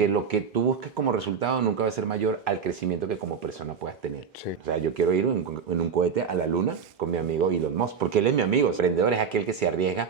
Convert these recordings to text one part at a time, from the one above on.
porque lo que tú buscas como resultado nunca va a ser mayor al crecimiento que como persona puedas tener. Sí. O sea, yo quiero ir en un cohete a la luna con mi amigo Elon Musk, porque él es mi amigo. El emprendedor es aquel que se arriesga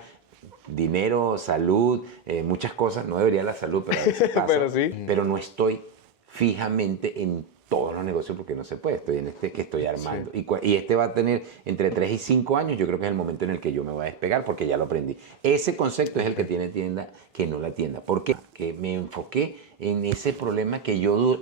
dinero, salud, muchas cosas. No debería la salud, pero a veces pasa. Pero sí. Pero no estoy fijamente en todos los negocios porque no se puede. Estoy en este que estoy armando. Sí. Y este va a tener entre 3 y 5 años. Yo creo que es el momento en el que yo me voy a despegar porque ya lo aprendí. Ese concepto es el que tiene tienda que no la tienda. ¿Por qué? Que me enfoqué en ese problema que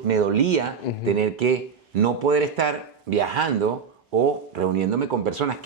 me dolía tener que no poder estar viajando o reuniéndome con personas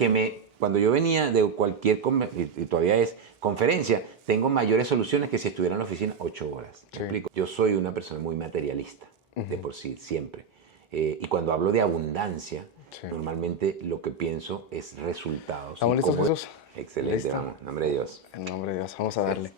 cuando yo venía de cualquier, y todavía es conferencia, tengo mayores soluciones que si estuviera en la oficina 8 horas. ¿Me explico? Yo soy una persona muy materialista, de por sí, siempre. Y cuando hablo de abundancia, normalmente lo que pienso es resultados. ¿Estamos listos, Jesús? Excelente, ¿Listo? vamos, en nombre de Dios. En nombre de Dios, vamos a darle.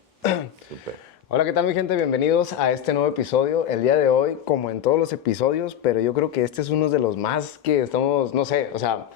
Súper. Hola, ¿qué tal mi gente? Bienvenidos a este nuevo episodio. El día de hoy, como en todos los episodios, pero yo creo que este es uno de los más que estamos, no sé, o sea,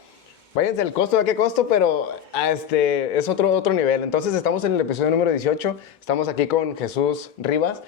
váyanse el costo, ¿a qué costo? Pero es otro nivel. Entonces estamos en el episodio número 18, estamos aquí con Jesús Rivas,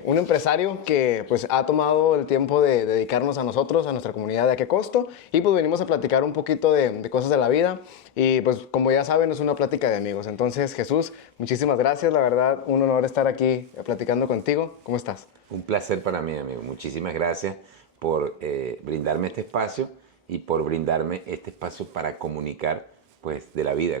un empresario que pues ha tomado el tiempo de dedicarnos a nosotros, a nuestra comunidad de A Qué Costo, y pues venimos a platicar un poquito de cosas de la vida, y pues como ya saben es una plática de amigos. Entonces Jesús, muchísimas gracias, la verdad un honor estar aquí platicando contigo. ¿Cómo estás? Un placer para mí, amigo. Muchísimas gracias por brindarme este espacio y por brindarme este espacio para comunicar pues de la vida,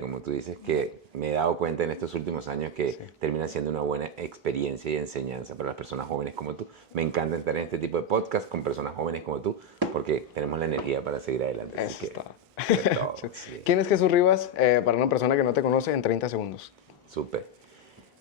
como tú dices, que me he dado cuenta en estos últimos años que termina siendo una buena experiencia y enseñanza para las personas jóvenes como tú. Me encanta estar en este tipo de podcast con personas jóvenes como tú porque tenemos la energía para seguir adelante. Eso Así que, está. todo, sí. ¿Quién es Jesús Rivas? Para una persona que no te conoce, en 30 segundos. Súper.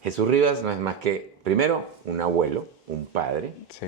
Jesús Rivas no es más que, primero, un abuelo, un padre. Sí.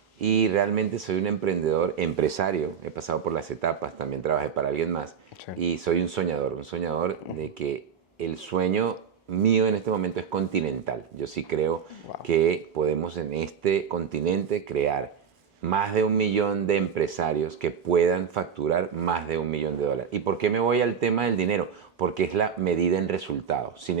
Y realmente soy un empresario, he pasado por las etapas, también trabajé para alguien más, y soy un soñador de que el sueño mío en este momento es continental. Yo sí creo que podemos en este continente crear más de 1 millón de empresarios que puedan facturar más de $1 millón. ¿Y por qué me voy al tema del dinero? Porque es la medida en resultados. Sin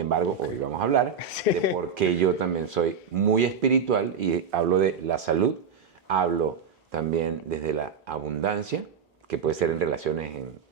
embargo, hoy vamos a hablar de por qué yo también soy muy espiritual y hablo de la salud. Hablo también desde la abundancia, que puede ser en relaciones en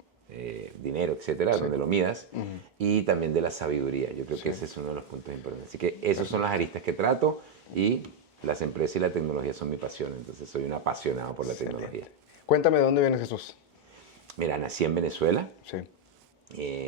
dinero, etcétera, donde lo midas, y también de la sabiduría. Yo creo que ese es uno de los puntos importantes. Así que esas son las aristas que trato y las empresas y la tecnología son mi pasión. Entonces soy un apasionado por la tecnología. Cuéntame, ¿de dónde vienes, Jesús? Mira, nací en Venezuela. Sí.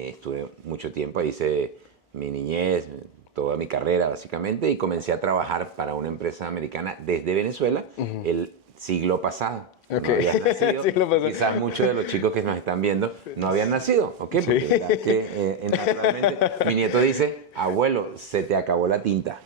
Estuve mucho tiempo, hice mi niñez, toda mi carrera básicamente, y comencé a trabajar para una empresa americana desde Venezuela el siglo pasado. No habías nacido. Quizás muchos de los chicos que nos están viendo no habían nacido, ¿ok? Porque naturalmente mi nieto dice, abuelo, se te acabó la tinta.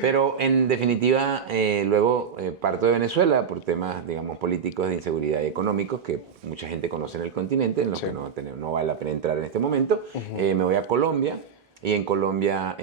Pero en definitiva, luego parto de Venezuela por temas, digamos, políticos de inseguridad y económicos que mucha gente conoce en el continente, en los que no vale la pena entrar en este momento. Me voy a Colombia. Y en Colombia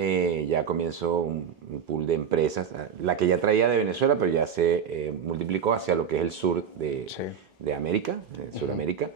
ya comienzo un pool de empresas, la que ya traía de Venezuela, pero ya se multiplicó hacia lo que es el sur de América, Suramérica,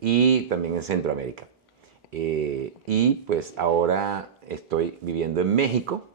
y también en Centroamérica. Y pues ahora estoy viviendo en México,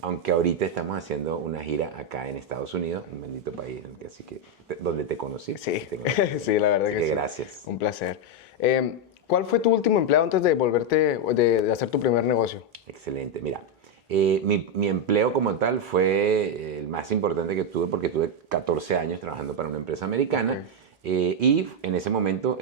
aunque ahorita estamos haciendo una gira acá en Estados Unidos, un bendito país, así que donde te conocí. Sí, sí, la verdad que sí. Gracias. Un placer. ¿Cuál fue tu último empleado antes de de hacer tu primer negocio? Excelente, mira, mi empleo como tal fue el más importante que tuve porque tuve 14 años trabajando para una empresa americana y en ese momento,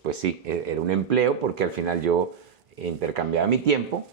pues sí, era un empleo porque al final yo intercambiaba mi tiempo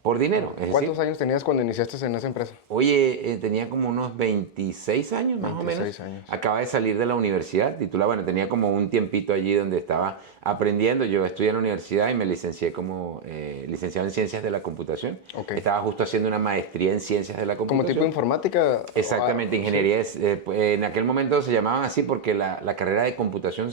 por dinero. ¿Cuántos años tenías cuando iniciaste en esa empresa? Oye, tenía como unos 26 años más o menos. 26 años. Acaba de salir de la universidad, titulada, bueno, tenía como un tiempito allí donde estaba aprendiendo. Yo estudié en la universidad y me licencié como licenciado en Ciencias de la Computación. Estaba justo haciendo una maestría en Ciencias de la Computación. ¿Como tipo informática? Exactamente, ingeniería. En aquel momento se llamaban así porque la carrera de computación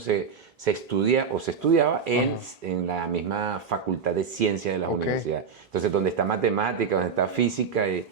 se estudiaba en la misma facultad de ciencias de las universidades. Entonces, donde está matemática, donde está física, en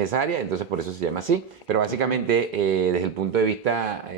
esa área, entonces por eso se llama así. Pero básicamente, desde el punto de vista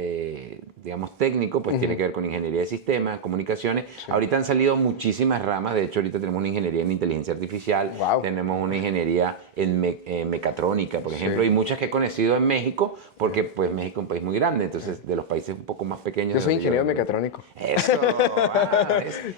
digamos, técnico, pues tiene que ver con ingeniería de sistemas, comunicaciones. Ahorita han salido muchísimas ramas. De hecho, ahorita tenemos una ingeniería en inteligencia artificial, tenemos una ingeniería en mecatrónica, por ejemplo, y muchas que he conocido en México, porque pues México es un país muy grande, entonces de los países un poco más pequeños. Yo soy ingeniero mecatrónico. Eso,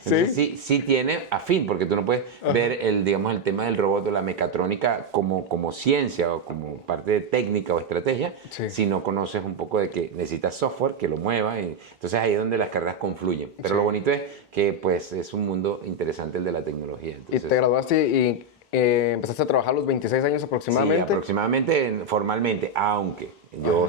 sí tiene afín, porque tú no puedes ver digamos, el tema del robot o la mecatrónica como ciencia o como parte de técnica o estrategia, si no conoces un poco de que necesitas software que lo mueva. Entonces ahí es donde las carreras confluyen. Pero lo bonito es que pues es un mundo interesante el de la tecnología. Entonces, y te graduaste y empezaste a trabajar a los 26 años aproximadamente. Sí, aproximadamente, formalmente, aunque yo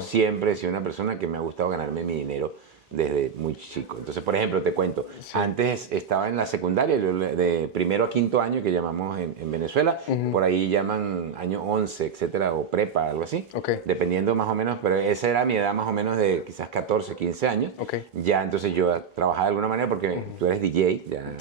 siempre he sido una persona que me ha gustado ganarme mi dinero desde muy chico. Entonces, por ejemplo, te cuento, antes estaba en la secundaria, de primero a quinto año, que llamamos en Venezuela, por ahí llaman año 11, etcétera, o prepa, algo así, dependiendo más o menos, pero esa era mi edad más o menos de quizás 14, 15 años. Ya entonces yo trabajaba de alguna manera porque tú eres DJ, ya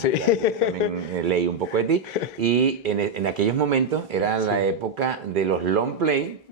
también leí un poco de ti, y en aquellos momentos era la época de los long play.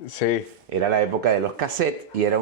Era la época de los cassettes y era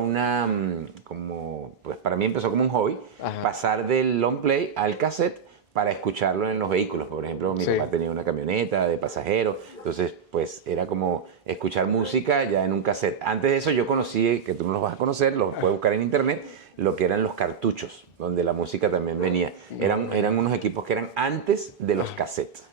como, pues para mí empezó como un hobby, pasar del long play al cassette para escucharlo en los vehículos. Por ejemplo, mi papá tenía una camioneta de pasajeros, entonces pues era como escuchar música ya en un cassette. Antes de eso yo conocí, que tú no los vas a conocer, los puedes buscar en internet, lo que eran los cartuchos, donde la música también venía. Eran unos equipos que eran antes de los cassettes.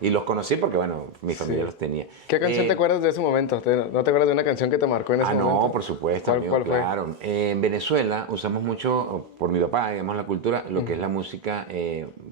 Y los conocí porque, bueno, mi familia los tenía. ¿Qué canción te acuerdas de ese momento? ¿No te acuerdas de una canción que te marcó en ese momento? No, por supuesto. ¿Cuál fue? Claro. En Venezuela usamos mucho, por mi papá, digamos, la cultura, lo que es la música,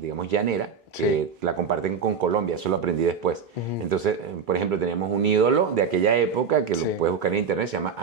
digamos, llanera, que la comparten con Colombia. Eso lo aprendí después. Entonces, por ejemplo, teníamos un ídolo de aquella época, que lo puedes buscar en internet, se llama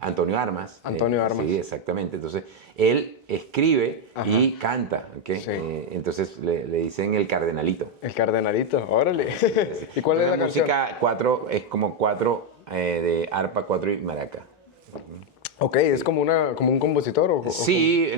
Antonio Armas. Antonio Armas. Sí, exactamente. Entonces, él escribe y canta. Entonces, le dicen el cardenalito. El cardenalito, órale. ¿Y cuál es la canción? Música 4, es como 4 de arpa, 4 y maraca. ¿Es como un compositor? Sí,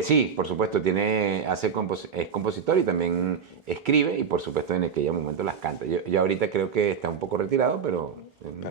sí, por supuesto, es compositor y también escribe y por supuesto en aquel momento las canta. Yo ahorita creo que está un poco retirado, pero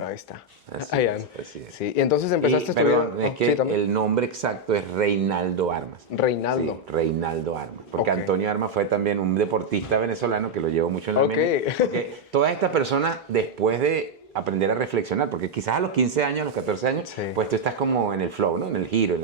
ahí está. Así es. Sí, y entonces empezaste a estudiar. Perdón, es que el nombre exacto es Reinaldo Armas. Reinaldo. Sí, Reinaldo Armas. Porque Antonio Armas fue también un deportista venezolano que lo llevo mucho en la mente. Porque todas estas personas, después de aprender a reflexionar, porque quizás a los 15 años, a los 14 años, pues tú estás como en el flow, ¿no? En el giro.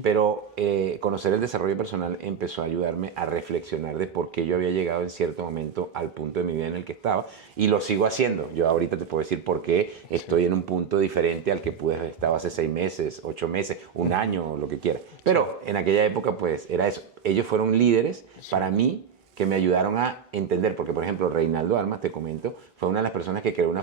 Pero conocer el desarrollo personal empezó a ayudarme a reflexionar de por qué yo había llegado en cierto momento al punto de mi vida en el que estaba y lo sigo haciendo. Yo ahorita te puedo decir por qué estoy en un punto diferente al que pude haber estado hace 6 meses, 8 meses, un año, lo que quiera. Pero en aquella época pues era eso. Ellos fueron líderes para mí, que me ayudaron a entender, porque por ejemplo Reinaldo Armas, te comento, fue una de las personas que creó una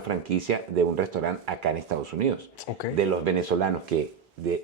franquicia de un restaurante acá en Estados Unidos, de los venezolanos que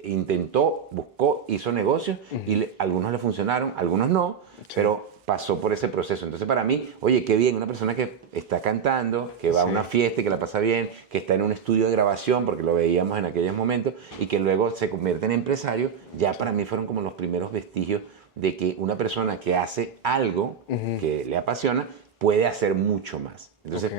intentó, buscó, hizo negocios y algunos le funcionaron, algunos no, pero pasó por ese proceso. Entonces para mí, oye, qué bien, una persona que está cantando, que va a una fiesta y que la pasa bien, que está en un estudio de grabación, porque lo veíamos en aquellos momentos, y que luego se convierte en empresario, ya para mí fueron como los primeros vestigios de que una persona que hace algo que le apasiona puede hacer mucho más. Entonces,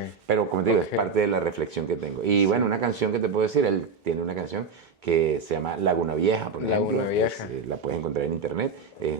pero como te digo, es parte de la reflexión que tengo. Y bueno, una canción que te puedo decir, él tiene una canción que se llama Laguna Vieja, por ejemplo. Laguna Vieja. La puedes encontrar en internet. Es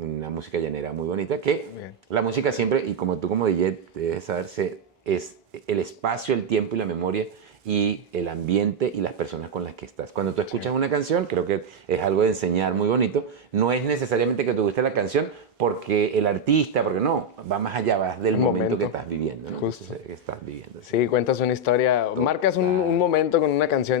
una música llanera muy bonita que la música siempre, y como tú como DJ debes saberse, es el espacio, el tiempo y la memoria y el ambiente y las personas con las que estás. Cuando tú escuchas una canción, creo que es algo de enseñar muy bonito. No es necesariamente que te guste la canción porque el artista, porque no, va más allá, vas del momento que estás viviendo, ¿no? Justo. Que estás viviendo. Sí, cuentas una historia, marcas un momento con una canción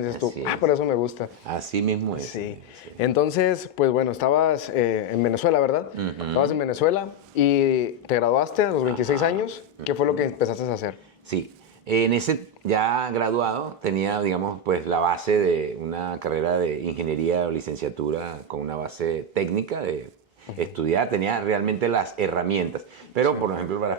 y dices tú, por eso me gusta. Así mismo es. Sí. Entonces, pues bueno, estabas en Venezuela, ¿verdad? Estabas en Venezuela y te graduaste a los 26 años. ¿Qué fue lo que empezaste a hacer? Sí. En ese ya graduado tenía, digamos, pues la base de una carrera de ingeniería o licenciatura con una base técnica de estudiar, tenía realmente las herramientas. Pero, por ejemplo, para las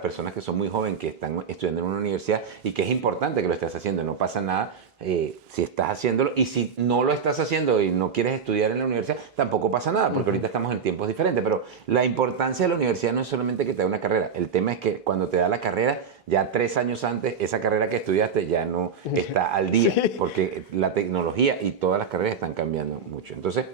personas que son muy jóvenes, que están estudiando en una universidad y que es importante que lo estés haciendo, no pasa nada si estás haciéndolo. Y si no lo estás haciendo y no quieres estudiar en la universidad, tampoco pasa nada, porque ahorita estamos en tiempos diferentes. Pero la importancia de la universidad no es solamente que te da una carrera. El tema es que cuando te da la carrera, ya 3 años antes, esa carrera que estudiaste ya no está al día, porque la tecnología y todas las carreras están cambiando mucho. Entonces,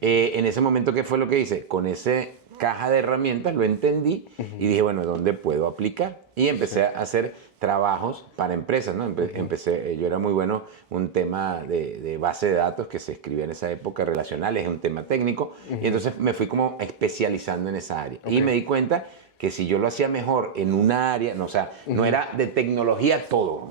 En ese momento, ¿qué fue lo que hice? Con ese caja de herramientas lo entendí y dije, bueno, ¿dónde puedo aplicar? Y empecé a hacer trabajos para empresas, ¿no? Yo era muy bueno un tema de base de datos que se escribía en esa época, relacionales, es un tema técnico, y entonces me fui como especializando en aquella área. Y me di cuenta que si yo lo hacía mejor en una área, no, o sea, no era de tecnología todo,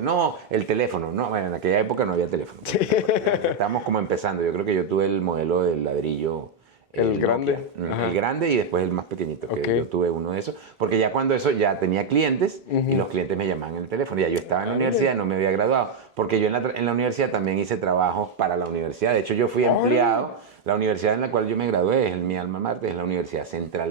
no, el teléfono, no, bueno, en aquella época no había teléfono. Estábamos como empezando, yo creo que yo tuve el modelo del ladrillo. El Nokia, grande. Ajá. el grande y después el más pequeñito, que Ok. yo tuve uno de esos, porque ya cuando eso ya tenía clientes y los clientes me llamaban en el teléfono, ya yo estaba en la universidad, no me había graduado, porque yo en la universidad también hice trabajos para la universidad, de hecho yo fui empleado, la universidad en la cual yo me gradué es mi alma mater, es la Universidad Central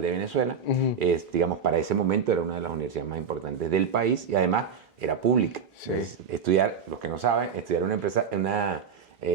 de Venezuela, es, digamos, para ese momento era una de las universidades más importantes del país y además era pública. Sí. Entonces, estudiar, los que no saben, estudiar una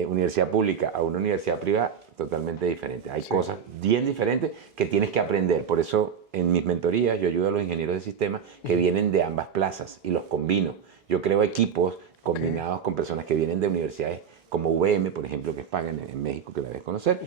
universidad pública a una universidad privada totalmente diferente. Hay cosas bien diferentes que tienes que aprender. Por eso en mis mentorías yo ayudo a los ingenieros de sistemas que vienen de ambas plazas y los combino. Yo creo equipos combinados con personas que vienen de universidades como UVM, por ejemplo, que es paga en México, que la debes conocer,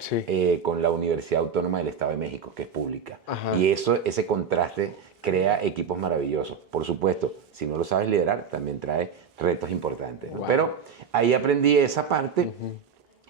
con la Universidad Autónoma del Estado de México, que es pública. Ajá. Y ese contraste crea equipos maravillosos. Por supuesto, si no lo sabes liderar, también trae retos importantes, ¿no? Wow. Pero ahí aprendí esa parte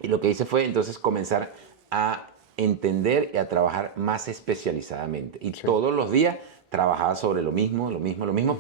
y lo que hice fue entonces comenzar a entender y a trabajar más especializadamente. Y todos los días trabajaba sobre lo mismo,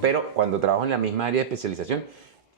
pero cuando trabajo en la misma área de especialización,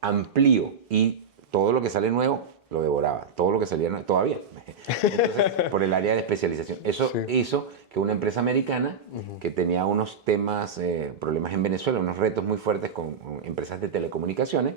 amplío y todo lo que sale nuevo lo devoraba, todo lo que salía nuevo, todavía. Entonces, por el área de especialización. Eso hizo que una empresa americana que tenía unos temas, problemas en Venezuela, unos retos muy fuertes con empresas de telecomunicaciones,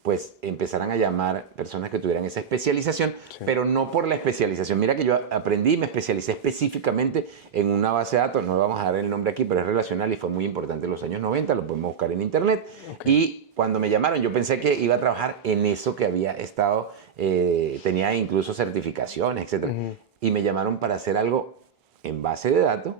pues empezaran a llamar personas que tuvieran esa especialización, pero no por la especialización. Mira que yo aprendí y me especialicé específicamente en una base de datos, no le vamos a dar el nombre aquí, pero es relacional y fue muy importante en los años 90, lo podemos buscar en internet. Y cuando me llamaron, yo pensé que iba a trabajar en eso que había estado, tenía incluso certificaciones, etc. Y me llamaron para hacer algo en base de datos,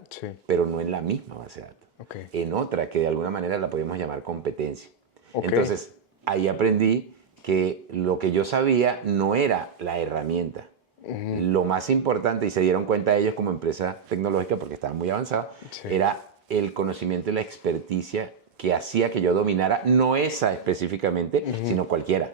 pero no en la misma base de datos. En otra que de alguna manera la podemos llamar competencia. Entonces, ahí aprendí que lo que yo sabía no era la herramienta. Lo más importante, y se dieron cuenta ellos como empresa tecnológica, porque estaban muy avanzados, era el conocimiento y la experticia que hacía que yo dominara, no esa específicamente, sino cualquiera.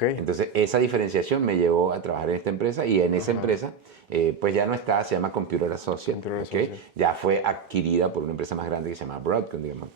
Entonces, esa diferenciación me llevó a trabajar en esta empresa y en esa empresa, pues ya no está, se llama Computer Associate, ya fue adquirida por una empresa más grande que se llama Broadcom, digamos,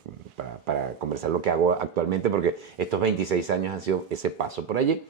para conversar lo que hago actualmente, porque estos 26 años han sido ese paso por allí.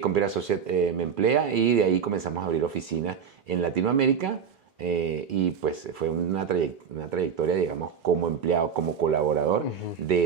Computer Associate me emplea y de ahí comenzamos a abrir oficinas en Latinoamérica. Y pues fue una trayectoria, digamos, como empleado, como colaborador de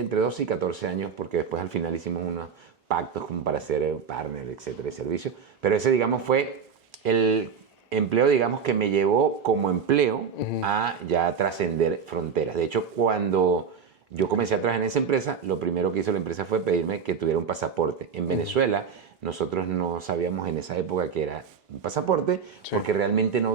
entre 12 y 14 años, porque después al final hicimos unos pactos como para ser partner, etcétera, de servicio. Pero ese, digamos, fue el empleo, digamos, que me llevó como empleo a ya trascender fronteras. De hecho, cuando yo comencé a trabajar en esa empresa, lo primero que hizo la empresa fue pedirme que tuviera un pasaporte. En Venezuela, nosotros no sabíamos en esa época que era un pasaporte, porque realmente no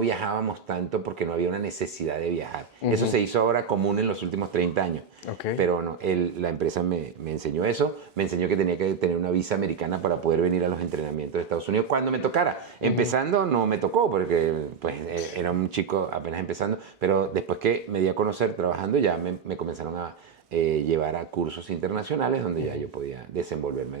viajábamos tanto, porque no había una necesidad de viajar. Eso se hizo ahora común en los últimos 30 años. Pero no, la empresa me enseñó eso, me enseñó que tenía que tener una visa americana para poder venir a los entrenamientos de Estados Unidos cuando me tocara. Empezando no me tocó, porque pues, era un chico apenas empezando, pero después que me di a conocer trabajando, ya me comenzaron a llevar a cursos internacionales donde ya yo podía desenvolverme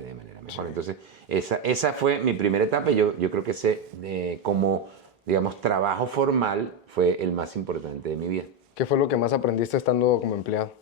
de manera mejor. Entonces, esa fue mi primera etapa. Yo creo que ese, como, digamos, trabajo formal fue el más importante de mi vida. ¿Qué fue lo que más aprendiste estando como empleado?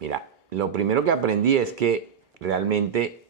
Mira, lo primero que aprendí es que realmente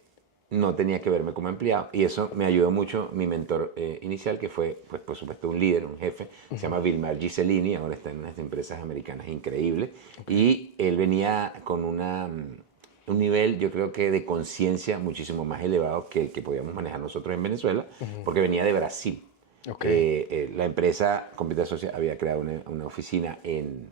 no tenía que verme como empleado y eso me ayudó mucho mi mentor inicial, que fue, pues, por supuesto, un líder, un jefe, se llama Vilmar Giselini, ahora está en unas empresas americanas increíbles, y él venía con un nivel, yo creo que de conciencia muchísimo más elevado que el que podíamos manejar nosotros en Venezuela, porque venía de Brasil. La empresa Computer Associate había creado una oficina en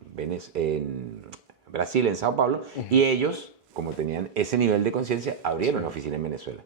Brasil, en Sao Paulo, y ellos, como tenían ese nivel de conciencia, abrieron una oficina en Venezuela.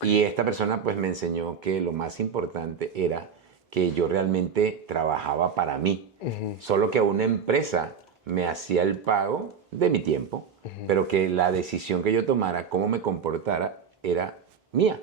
Y esta persona pues me enseñó que lo más importante era que yo realmente trabajaba para mí, solo que una empresa me hacía el pago de mi tiempo, pero que la decisión que yo tomara, cómo me comportara, era mía.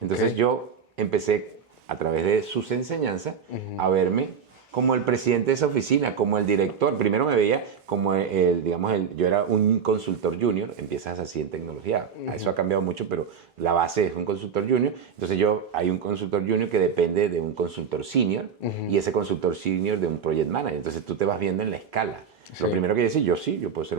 Entonces yo empecé a través de sus enseñanzas, a verme como el presidente de esa oficina, como el director. Primero me veía como yo era un consultor junior, empiezas así en tecnología. Eso ha cambiado mucho, pero la base es un consultor junior. Entonces hay un consultor junior que depende de un consultor senior y ese consultor senior de un project manager. Entonces tú te vas viendo en la escala. Sí. Lo primero que yo decía, yo puedo ser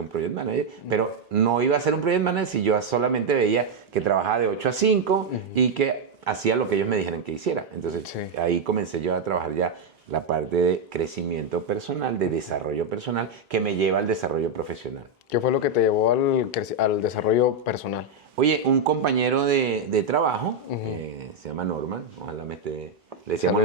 un project manager, pero no iba a ser un project manager si yo solamente veía que trabajaba de 8 a 5 y que hacía lo que ellos me dijeran que hiciera. Entonces ahí comencé yo a trabajar ya la parte de crecimiento personal, de desarrollo personal, que me lleva al desarrollo profesional. ¿Qué fue lo que te llevó al desarrollo personal? Oye, un compañero de trabajo, se llama Norman, ojalá le decíamos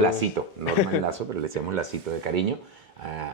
Lacito, Norman Lazo, pero le decíamos Lacito de cariño.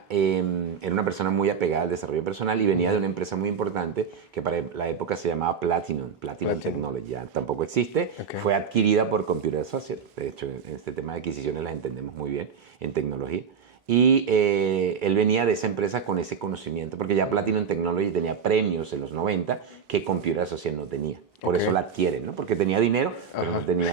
Era una persona muy apegada al desarrollo personal y venía de una empresa muy importante que para la época se llamaba Platinum Technology, ya tampoco existe, fue adquirida por Computer Associates. De hecho, en este tema de adquisiciones las entendemos muy bien en tecnología. Y él venía de esa empresa con ese conocimiento, porque ya Platinum Technology tenía premios en los 90 que Computer Associates no tenía. Por eso la adquieren, ¿no? Porque tenía dinero, pero no tenía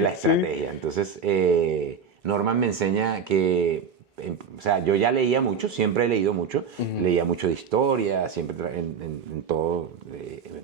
la estrategia. Entonces, Norman me enseña que o sea, yo ya leía mucho, siempre he leído mucho, leía mucho de historia, siempre en todo,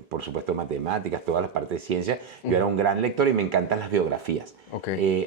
por supuesto matemáticas, todas las partes de ciencia. Yo era un gran lector y me encantan las biografías.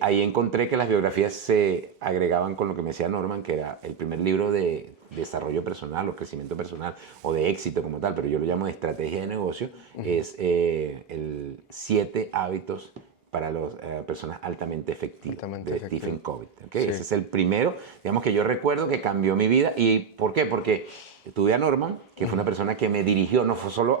Ahí encontré que las biografías se agregaban con lo que me decía Norman, que era el primer libro de desarrollo personal o crecimiento personal o de éxito como tal, pero yo lo llamo de estrategia de negocio, es el 7 hábitos para las personas altamente efectivas, de Stephen Covey. Sí. Ese es el primero, digamos, que yo recuerdo que cambió mi vida. ¿Y por qué? Porque tuve a Norman, que fue una persona que me dirigió, no fue solo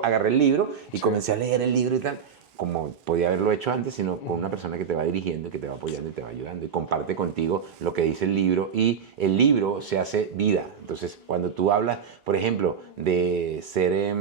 agarré el libro y comencé a leer el libro y tal, como podía haberlo hecho antes, sino con una persona que te va dirigiendo, que te va apoyando y te va ayudando y comparte contigo lo que dice el libro, y el libro se hace vida. Entonces, cuando tú hablas, por ejemplo, de ser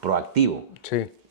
proactivo,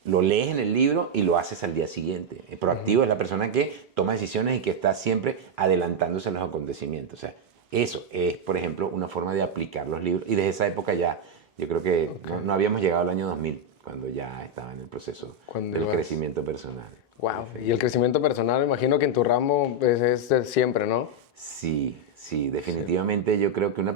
lo lees en el libro y lo haces al día siguiente. El proactivo es la persona que toma decisiones y que está siempre adelantándose a los acontecimienos. O sea, eso es, por ejemplo, una forma de aplicar los libros. Y desde esa época ya, yo creo que no habíamos llegado al año 2000, cuando ya estaba en el proceso del crecimiento personal. Wow. Y el crecimiento personal, imagino que en tu ramo es de siempre, ¿no? Sí, definitivamente yo creo que una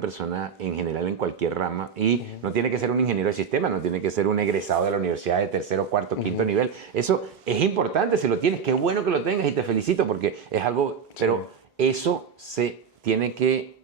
persona en general en cualquier rama, y no tiene que ser un ingeniero de sistema, no tiene que ser un egresado de la universidad de tercero, cuarto, quinto nivel. Eso es importante, si lo tienes, qué bueno que lo tengas y te felicito porque es algo, pero eso se tiene que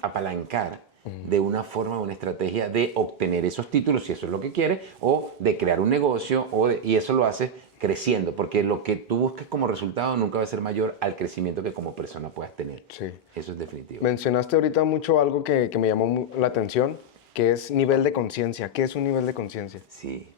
apalancar de una forma, una estrategia de obtener esos títulos, si eso es lo que quieres, o de crear un negocio, y eso lo haces creciendo, porque lo que tú busques como resultado nunca va a ser mayor al crecimiento que como persona puedas tener. Sí. Eso es definitivo. Mencionaste ahorita mucho algo que me llamó la atención, que es nivel de conciencia. ¿Qué es un nivel de conciencia? Sí.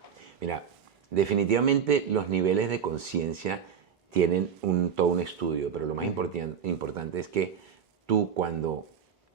Mira, definitivamente los niveles de conciencia tienen todo un estudio, pero lo más importante es que tú, cuando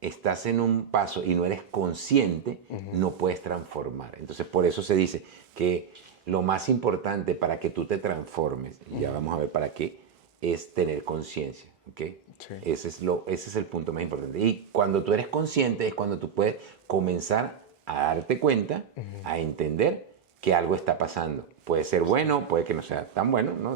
estás en un paso y no eres consciente, no puedes transformar. Entonces, por eso se dice que lo más importante para que tú te transformes, y ya vamos a ver para qué, es tener conciencia. ¿Okay? Sí. Ese es el punto más importante. Y cuando tú eres consciente es cuando tú puedes comenzar a darte cuenta, a entender que algo está pasando. Puede ser bueno, puede que no sea tan bueno, ¿no?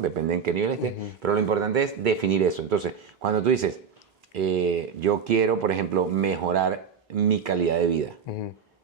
Depende en qué nivel estés, pero lo importante es definir eso. Entonces, cuando tú dices, yo quiero, por ejemplo, mejorar mi calidad de vida,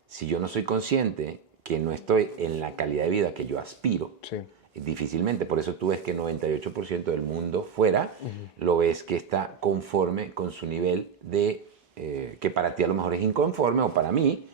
si yo no soy consciente que no estoy en la calidad de vida que yo aspiro, difícilmente. Por eso tú ves que 98% del mundo fuera lo ves que está conforme con su nivel de, que para ti a lo mejor es inconforme, o para mí,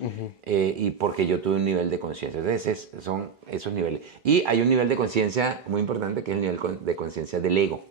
y porque yo tuve un nivel de conciencia. Entonces son esos niveles. Y hay un nivel de conciencia muy importante, que es el nivel de conciencia del ego.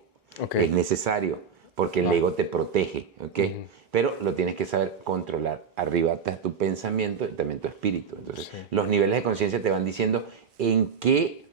Es necesario, porque el ego te protege, pero lo tienes que saber controlar. Arriba está tu pensamiento y también tu espíritu. Entonces, los niveles de conciencia te van diciendo en qué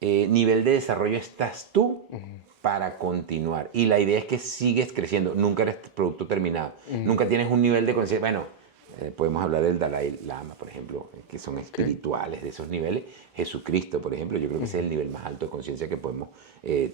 nivel de desarrollo estás tú para continuar. Y la idea es que sigues creciendo. Nunca eres producto terminado. Nunca tienes un nivel de conciencia. Bueno, podemos hablar del Dalai Lama, por ejemplo, que son espirituales de esos niveles. Jesucristo, por ejemplo, yo creo que ese es el nivel más alto de conciencia que podemos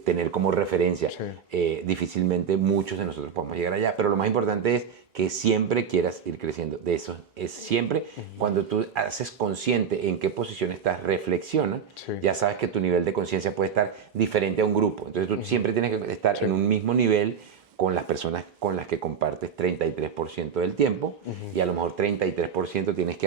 tener como referencia. Difícilmente muchos de nosotros podemos llegar allá, pero lo más importante es que siempre quieras ir creciendo. De eso es siempre, cuando tú haces consciente en qué posición estás, reflexionas, ya sabes que tu nivel de conciencia puede estar diferente a un grupo. Entonces tú siempre tienes que estar en un mismo nivel con las personas con las que compartes 33% del tiempo y a lo mejor 33% tienes que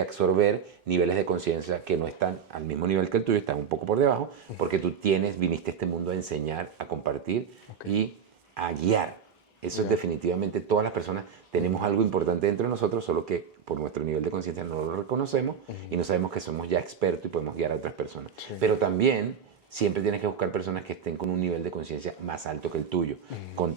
absorber niveles de conciencia que no están al mismo nivel que el tuyo, están un poco por debajo, porque tú viniste a este mundo a enseñar, a compartir y a guiar. Eso es definitivamente, todas las personas tenemos algo importante dentro de nosotros, solo que por nuestro nivel de conciencia no lo reconocemos y no sabemos que somos ya expertos y podemos guiar a otras personas. Pero también siempre tienes que buscar personas que estén con un nivel de conciencia más alto que el tuyo. Con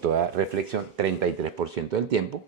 toda reflexión, 33% del tiempo,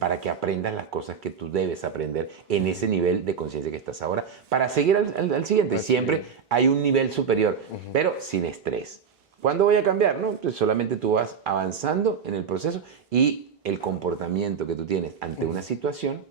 para que aprendas las cosas que tú debes aprender en ese nivel de conciencia que estás ahora, para seguir al siguiente. Siempre hay un nivel superior, pero sin estrés. ¿Cuándo voy a cambiar? No, pues solamente tú vas avanzando en el proceso y el comportamiento que tú tienes ante una situación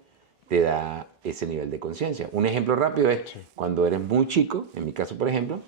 te da ese nivel de conciencia. Un ejemplo rápido es cuando eres muy chico, en mi caso, por ejemplo,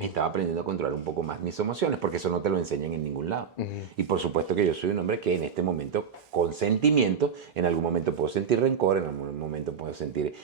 estaba aprendiendo a controlar un poco más mis emociones, porque eso no te lo enseñan en ningún lado. Y por supuesto que yo soy un hombre que en este momento, con sentimiento, en algún momento puedo sentir rencor, en algún momento puedo sentir,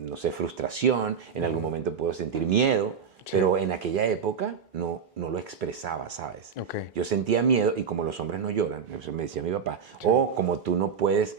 no sé, frustración, en algún momento puedo sentir miedo, pero en aquella época no lo expresaba, ¿sabes? Yo sentía miedo y como los hombres no lloran, eso me decía mi papá, o como tú no puedes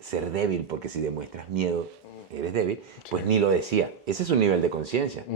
ser débil, porque si demuestras miedo eres débil, pues ni lo decía. Ese es un nivel de conciencia.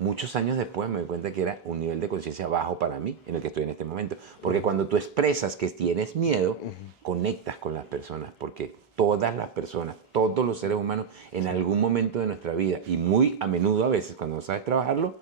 Muchos años después me di cuenta que era un nivel de conciencia bajo para mí, en el que estoy en este momento. Porque cuando tú expresas que tienes miedo, conectas con las personas. Porque todas las personas, todos los seres humanos, en algún momento de nuestra vida, y muy a menudo a veces, cuando no sabes trabajarlo,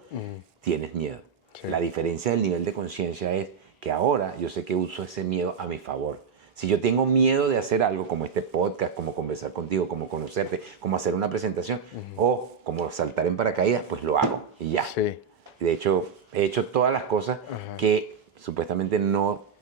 tienes miedo. La diferencia del nivel de conciencia es que ahora yo sé que uso ese miedo a mi favor. Si yo tengo miedo de hacer algo como este podcast, como conversar contigo, como conocerte, como hacer una presentación o como saltar en paracaídas, pues lo hago y ya. De hecho, he hecho todas las cosas que supuestamente no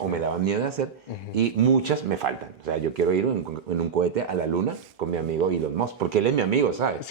o me daban miedo de hacer y muchas me faltan. O sea, yo quiero ir en un cohete a la luna con mi amigo Elon Musk, porque él es mi amigo, ¿sabes?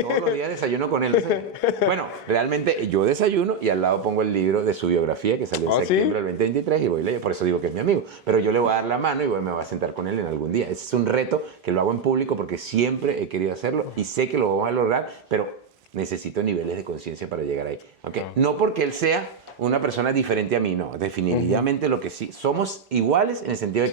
Todos los días desayuno con él. Bueno, realmente yo desayuno y al lado pongo el libro de su biografía que salió en septiembre del 2023 y voy a leer, por eso digo que es mi amigo. Pero yo le voy a dar la mano y me voy a sentar con él en algún día. Ese es un reto que lo hago en público porque siempre he querido hacerlo y sé que lo vamos a lograr, pero necesito niveles de conciencia para llegar ahí. ¿Okay? No porque él sea una persona diferente a mí, no. Definitivamente lo que sí, somos iguales en el sentido de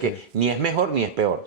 que ni es mejor ni es peor.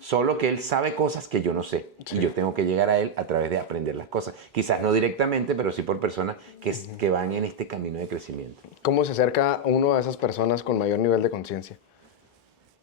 Solo que él sabe cosas que yo no sé. Y yo tengo que llegar a él a través de aprender las cosas. Quizás no directamente, pero sí por personas que van en este camino de crecimiento. ¿Cómo se acerca uno a esas personas con mayor nivel de conciencia?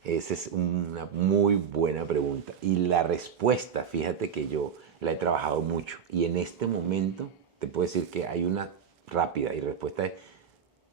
Esa es una muy buena pregunta. Y la respuesta, fíjate que yo la he trabajado mucho. Y en este momento te puedo decir que hay una rápida y respuesta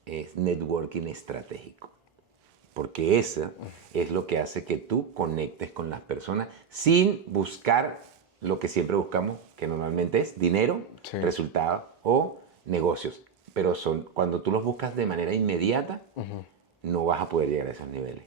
es networking estratégico. Porque eso es lo que hace que tú conectes con las personas sin buscar lo que siempre buscamos, que normalmente es dinero, resultado o negocios. Pero cuando tú los buscas de manera inmediata, no vas a poder llegar a esos niveles.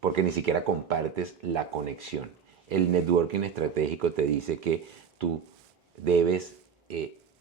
Porque ni siquiera compartes la conexión. El networking estratégico te dice que tú debes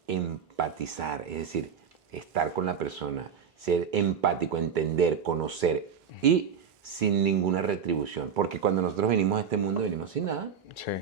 empatizar, es decir, estar con la persona, ser empático, entender, conocer y sin ninguna retribución. Porque cuando nosotros venimos a este mundo, venimos sin nada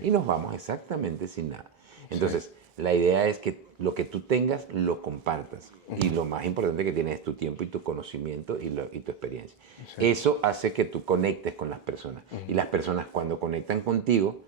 y nos vamos exactamente sin nada. Entonces, la idea es que lo que tú tengas, lo compartas. Y lo más importante que tienes es tu tiempo y tu conocimiento y tu experiencia. Eso hace que tú conectes con las personas. Y las personas cuando conectan contigo,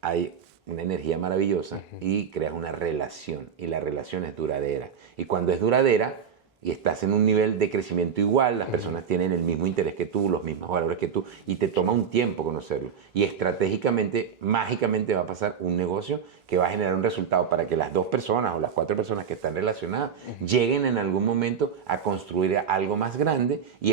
hay una energía maravillosa y creas una relación. Y la relación es duradera. Y cuando es duradera y estás en un nivel de crecimiento igual, las personas tienen el mismo interés que tú, los mismos valores que tú, y te toma un tiempo conocerlo. Y estratégicamente, mágicamente va a pasar un negocio que va a generar un resultado para que las 2 personas o las 4 personas que están relacionadas lleguen en algún momento a construir algo más grande, y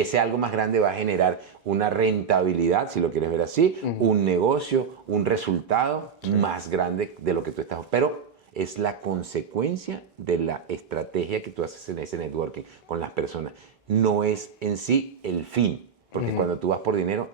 ese algo más grande va a generar una rentabilidad, si lo quieres ver así, un negocio, un resultado más grande de lo que tú estás. Pero es la consecuencia de la estrategia que tú haces en ese networking con las personas. No es en sí el fin, porque cuando tú vas por dinero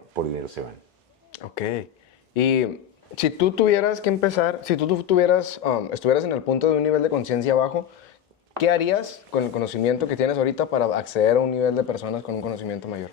se van. Ok. Y si tú tuvieras que empezar, si tú estuvieras en el punto de un nivel de conciencia bajo, ¿qué harías con el conocimiento que tienes ahorita para acceder a un nivel de personas con un conocimiento mayor?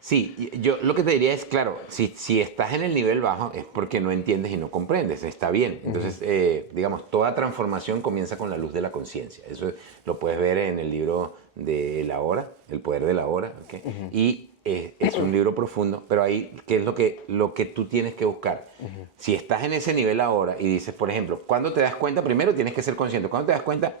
Sí, yo lo que te diría es, claro, si estás en el nivel bajo es porque no entiendes y no comprendes, está bien. Entonces, digamos, toda transformación comienza con la luz de la conciencia. Eso lo puedes ver en el libro de La Hora, El Poder de la Hora. ¿Okay? Y es un libro profundo, pero ahí, ¿qué es lo que tú tienes que buscar? Si estás en ese nivel ahora y dices, por ejemplo, ¿cuándo te das cuenta? Primero tienes que ser consciente. ¿Cuándo te das cuenta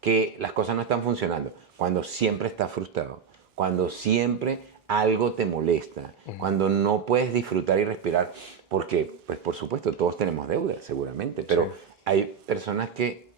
que las cosas no están funcionando? Cuando siempre estás frustrado, cuando siempre algo te molesta, cuando no puedes disfrutar y respirar, porque, pues por supuesto, todos tenemos deudas, seguramente, pero Sí. hay personas que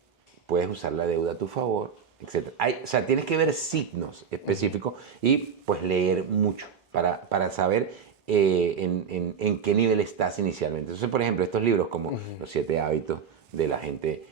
puedes usar la deuda a tu favor, etc. O sea, tienes que ver signos específicos y pues leer mucho para saber en qué nivel estás inicialmente. Entonces, por ejemplo, estos libros como Los 7 hábitos de la gente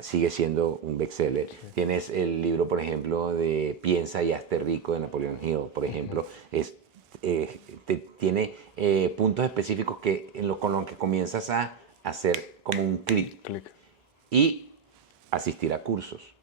sigue siendo un bestseller. Tienes el libro, por ejemplo, de Piensa y hazte rico de Napoleon Hill, por ejemplo. Tiene puntos específicos con los que comienzas a hacer como un clic. Y asistir a cursos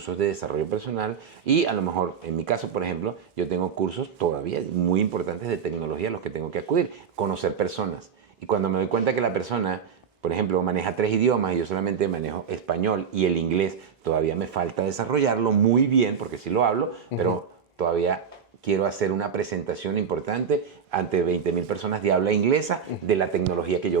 de desarrollo personal y a lo mejor, en mi caso, por ejemplo, yo tengo cursos todavía muy importantes de tecnología a los que tengo que acudir, conocer personas. Y cuando me doy cuenta que la persona, por ejemplo, maneja 3 idiomas y yo solamente manejo español y el inglés, todavía me falta desarrollarlo muy bien, porque sí lo hablo, pero todavía quiero hacer una presentación importante ante 20.000 personas de habla inglesa de la tecnología que yo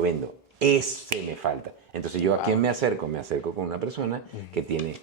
vendo. Ese me falta. Entonces, ¿yo a quién me acerco? Me acerco con una persona que tiene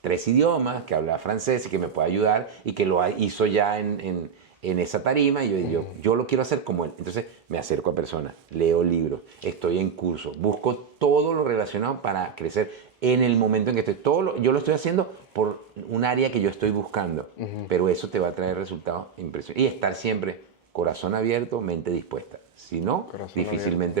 3 idiomas, que habla francés y que me puede ayudar y que lo hizo ya en esa tarima y yo lo quiero hacer como él. Entonces me acerco a personas, leo libros, estoy en cursos, busco todo lo relacionado para crecer en el momento en que estoy. Yo lo estoy haciendo por un área que yo estoy buscando, pero eso te va a traer resultados impresionantes. Y estar siempre corazón abierto, mente dispuesta. Si no, Corazón difícilmente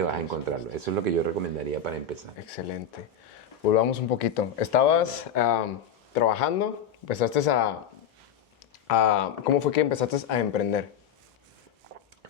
abierto, vas a encontrarlo. Eso es lo que yo recomendaría para empezar. Excelente. Volvamos un poquito. Estabas trabajando, empezaste ¿cómo fue que empezaste a emprender?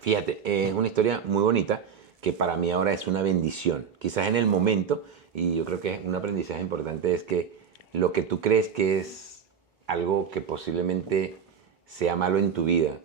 Fíjate, es una historia muy bonita que para mí ahora es una bendición. Quizás en el momento, y yo creo que un aprendizaje importante es que lo que tú crees que es algo que posiblemente sea malo en tu vida,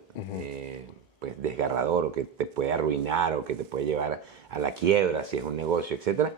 pues desgarrador o que te puede arruinar o que te puede llevar a la quiebra si es un negocio, etcétera,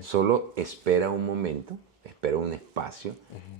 solo espera un momento, espera un espacio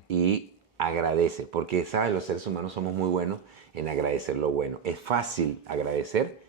y agradece, porque sabes, los seres humanos somos muy buenos en agradecer lo bueno. Es fácil agradecer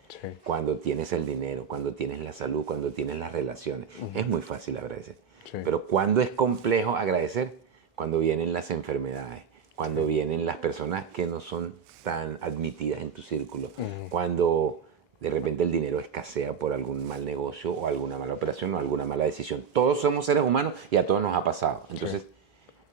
cuando tienes el dinero, cuando tienes la salud, cuando tienes las relaciones. Es muy fácil agradecer. Pero cuando es complejo agradecer, cuando vienen las enfermedades, cuando vienen las personas que no son tan admitidas en tu círculo, cuando de repente el dinero escasea por algún mal negocio o alguna mala operación o alguna mala decisión. Todos somos seres humanos y a todos nos ha pasado. Entonces,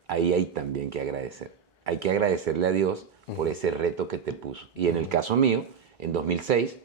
ahí hay también que agradecer. Hay que agradecerle a Dios por ese reto que te puso. Y en el caso mío, en 2006,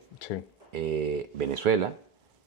Venezuela,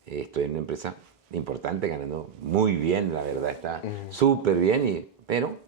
estoy en una empresa importante, ganando muy bien, la verdad está súper bien, pero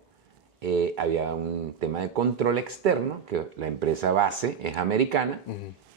había un tema de control externo, que la empresa base es americana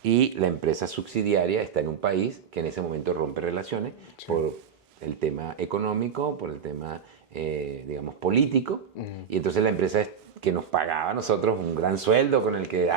y la empresa subsidiaria está en un país que en ese momento rompe relaciones por el tema económico, por el tema, digamos, político. Y entonces la empresa que nos pagaba a nosotros un gran sueldo con el que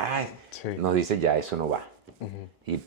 nos dice ya eso no va. Y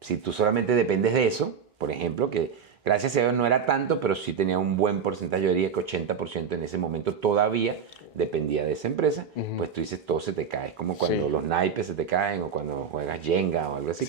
si tú solamente dependes de eso, por ejemplo, que gracias a Dios no era tanto, pero sí tenía un buen porcentaje, yo diría que 80% en ese momento todavía dependía de esa empresa, pues tú dices, todo se te cae. Es como cuando los naipes se te caen o cuando juegas Jenga o algo así.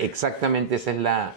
Exactamente esa es la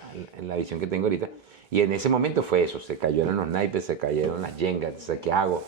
visión que tengo ahorita. Y en ese momento fue eso, se cayeron los naipes, se cayeron las Jengas, o sea, ¿qué hago?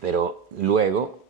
Pero luego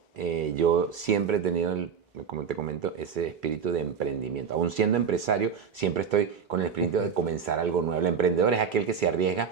yo siempre he tenido, como te comento, ese espíritu de emprendimiento. Aún siendo empresario, siempre estoy con el espíritu de comenzar algo nuevo. El emprendedor es aquel que se arriesga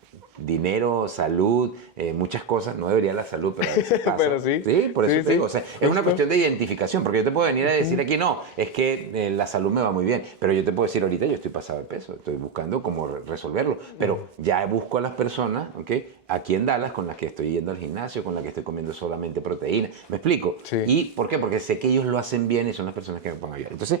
dinero, salud, muchas cosas. No debería la salud, pero a veces pasa. Pero sí. Sí, por eso Sí, te digo. O sí. sea, es una cuestión de identificación, porque yo te puedo venir a decir aquí, no, es que la salud me va muy bien, pero yo te puedo decir ahorita, yo estoy pasado de peso, estoy buscando cómo resolverlo, pero ya busco a las personas, ¿ok? Aquí en Dallas, con las que estoy yendo al gimnasio, con las que estoy comiendo solamente proteína. ¿Me explico? Sí. ¿Y por qué? Porque sé que ellos lo hacen bien y son las personas que me pueden ayudar. Entonces,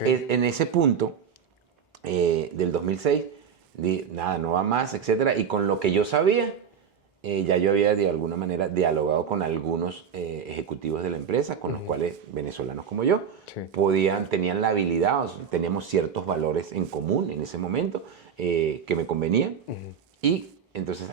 en ese punto del 2006, nada, no va más, etcétera, y con lo que yo sabía, ya yo había de alguna manera dialogado con algunos ejecutivos de la empresa, con los cuales venezolanos como yo tenían la habilidad, teníamos ciertos valores en común en ese momento que me convenían. Y entonces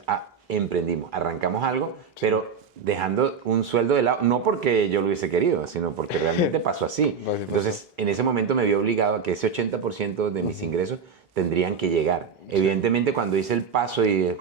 emprendimos, arrancamos algo, pero dejando un sueldo de lado, no porque yo lo hubiese querido, sino porque realmente pasó así. Entonces, en ese momento me vi obligado a que ese 80% de mis ingresos tendrían que llegar. Evidentemente, cuando hice el paso, y es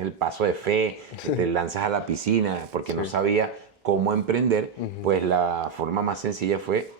el paso de fe, que te lanzas a la piscina, porque no sabía cómo emprender, pues la forma más sencilla fue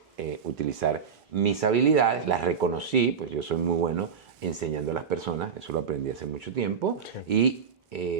utilizar mis habilidades, las reconocí, pues yo soy muy bueno enseñando a las personas, eso lo aprendí hace mucho tiempo, y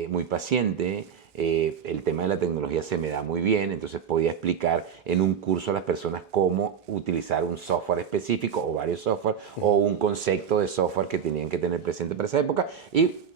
muy paciente. El tema de la tecnología se me da muy bien, entonces podía explicar en un curso a las personas cómo utilizar un software específico o varios software o un concepto de software que tenían que tener presente para esa época, y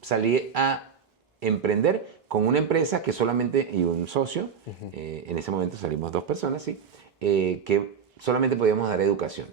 salí a emprender con una empresa que solamente, y un socio, en ese momento salimos 2 personas, sí, que solamente podíamos dar educación.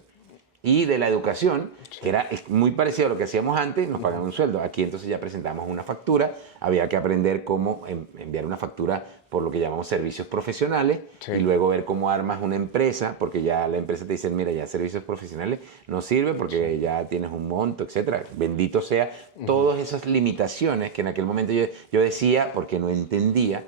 Y de la educación, que era muy parecido a lo que hacíamos antes, nos pagaban un sueldo. Aquí entonces ya presentamos una factura, había que aprender cómo enviar una factura por lo que llamamos servicios profesionales, y luego ver cómo armas una empresa, porque ya la empresa te dice, mira, ya servicios profesionales no sirve porque ya tienes un monto, etcétera. Bendito sea, todas esas limitaciones que en aquel momento yo decía, porque no entendía,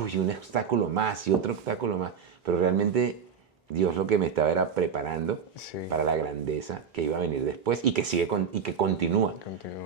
uy, un obstáculo más y otro obstáculo más, pero realmente Dios lo que me estaba era preparando para la grandeza que iba a venir después y que sigue y que continúa.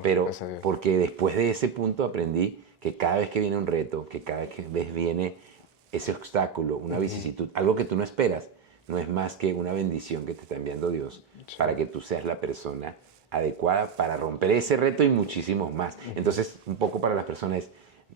Pero porque después de ese punto aprendí que cada vez que viene un reto, que cada vez viene ese obstáculo, una vicisitud, algo que tú no esperas, no es más que una bendición que te está enviando Dios para que tú seas la persona adecuada para romper ese reto y muchísimos más. Entonces, un poco para las personas es,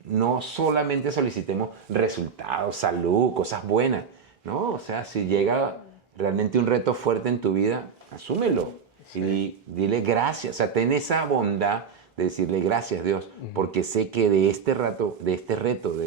no solamente solicitemos resultados, salud, cosas buenas, ¿no? O sea, si llega realmente un reto fuerte en tu vida, asúmelo y dile gracias. O sea, ten esa bondad de decirle gracias, Dios, porque sé que de este reto, de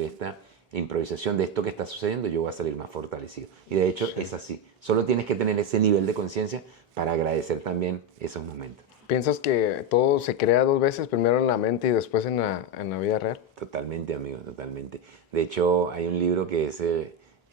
esta improvisación, de esto que está sucediendo, yo voy a salir más fortalecido. Y de hecho es así. Solo tienes que tener ese nivel de conciencia para agradecer también esos momentos. ¿Piensas que todo se crea 2 veces, primero en la mente y después en la vida real? Totalmente, amigo, totalmente. De hecho, hay un libro que es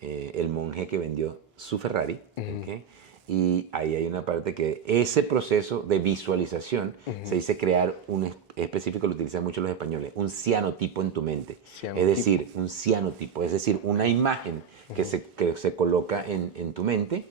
El monje que vendió su Ferrari, ¿okay? Y ahí hay una parte que ese proceso de visualización se dice crear un específico, lo utilizan mucho los españoles, un cianotipo en tu mente. Es decir, un cianotipo, es decir, una imagen que se coloca en tu mente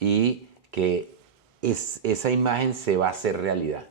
y que esa imagen se va a hacer realidad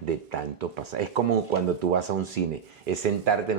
de tanto pasar. Es como cuando tú vas a un cine, es sentarte,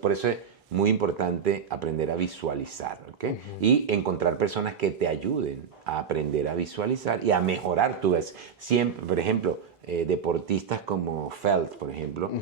por eso es muy importante aprender a visualizar, ¿ok? Y encontrar personas que te ayuden a aprender a visualizar y a mejorar tu vez. Siempre, por ejemplo, deportistas como Phelps, por ejemplo,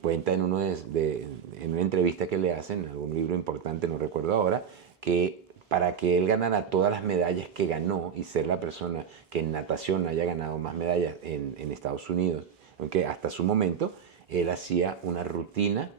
cuenta en en una entrevista que le hacen, algún libro importante, no recuerdo ahora, que para que él ganara todas las medallas que ganó y ser la persona que en natación haya ganado más medallas en Estados Unidos, aunque hasta su momento, él hacía una rutina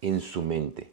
en su mente.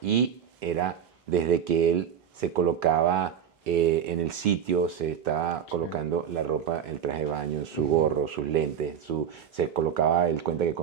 Y era desde que él se colocaba en el sitio, se estaba colocando la ropa, el traje de baño, su gorro, sus lentes, se colocaba, él cuenta que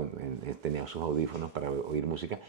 tenía sus audífonos para oír música,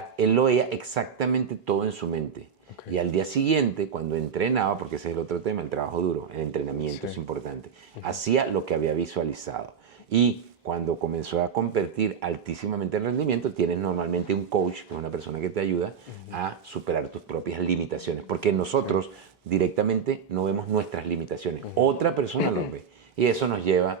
él lo veía exactamente todo en su mente. Y al día siguiente, cuando entrenaba, porque ese es el otro tema, el trabajo duro, el entrenamiento es importante, hacía lo que había visualizado. Y cuando comenzó a competir altísimamente el rendimiento, tienes normalmente un coach, que es una persona que te ayuda a superar tus propias limitaciones, porque nosotros directamente no vemos nuestras limitaciones, otra persona los ve. Y eso nos lleva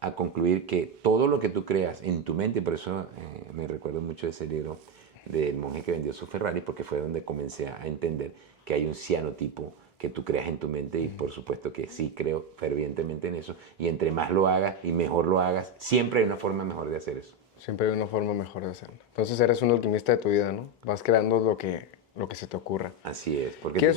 a concluir que todo lo que tú creas en tu mente, por eso me recuerdo mucho de ese libro del monje que vendió su Ferrari, porque fue donde comencé a entender que hay un cianotipo que tú creas en tu mente, y por supuesto que sí creo fervientemente en eso, y entre más lo hagas y mejor lo hagas, siempre hay una forma mejor de hacer eso. Siempre hay una forma mejor de hacerlo. Entonces eres un alquimista de tu vida, ¿no? Vas creando lo que se te ocurra. Así es, porque tienes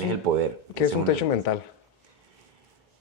el poder. ¿Qué es un techo mental?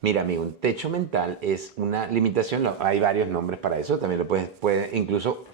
Mira, amigo, un techo mental es una limitación, hay varios nombres para eso, también lo puede incluso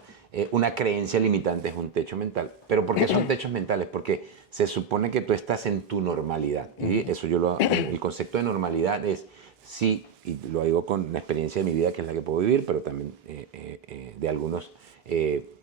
una creencia limitante es un techo mental. ¿Pero por qué son techos mentales? Porque se supone que tú estás en tu normalidad. Y eso el concepto de normalidad es, sí, y lo digo con la experiencia de mi vida, que es la que puedo vivir, pero también de algunos,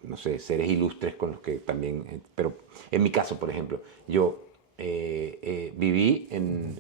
no sé, seres ilustres con los que también, pero en mi caso, por ejemplo, yo viví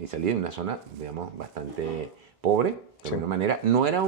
y salí de una zona, digamos, bastante pobre, de alguna manera. No era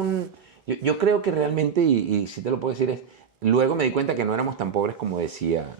yo creo que realmente, y sí te lo puedo decir, luego me di cuenta que no éramos tan pobres como decía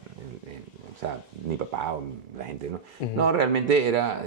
sea, mi papá o la gente, ¿no? No, realmente era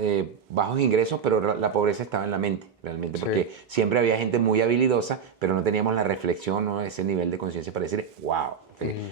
bajos ingresos, pero la pobreza estaba en la mente, realmente, porque siempre había gente muy habilidosa, pero no teníamos la reflexión, ¿no? Ese nivel de conciencia para decir, wow,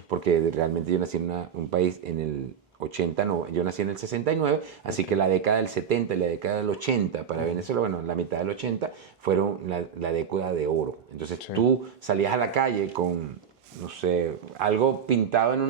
porque realmente yo nací en un país en el 80, no, yo nací en el 69, así que la década del 70 y la década del 80 para Venezuela, bueno, la mitad del 80 fueron la década de oro. Entonces tú salías a la calle con, no sé, algo pintado en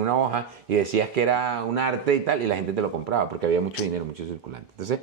una hoja y decías que era un arte y tal, y la gente te lo compraba porque había mucho dinero, mucho circulante. Entonces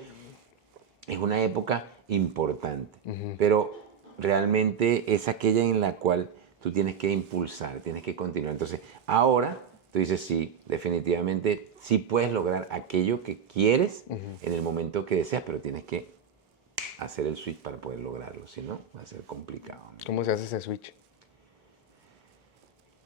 es una época importante, pero realmente es aquella en la cual tú tienes que impulsar, tienes que continuar. Entonces ahora tú dices, sí, definitivamente sí puedes lograr aquello que quieres en el momento que deseas, pero tienes que hacer el switch para poder lograrlo, si no, va a ser complicado, ¿no? ¿Cómo se hace ese switch?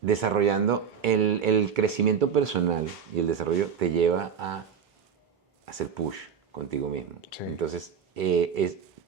Desarrollando el crecimiento personal y el desarrollo te lleva a hacer push contigo mismo. Sí. Entonces,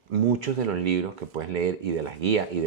muchos de los libros que puedes leer y de las guías y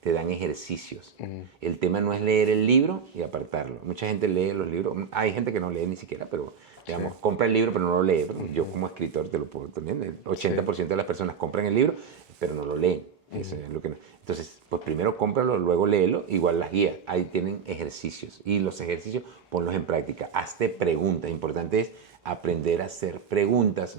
te dan ejercicios. El tema no es leer el libro y apartarlo. Mucha gente lee los libros, hay gente que no lee ni siquiera, pero digamos, compra el libro pero no lo lee. Yo como escritor te lo puedo también, el 80% de las personas compran el libro pero no lo leen. Eso es lo que no. Entonces, pues primero cómpralo, luego léelo, igual las guías. Ahí tienen ejercicios y los ejercicios ponlos en práctica. Hazte preguntas. Importante es aprender a hacer preguntas,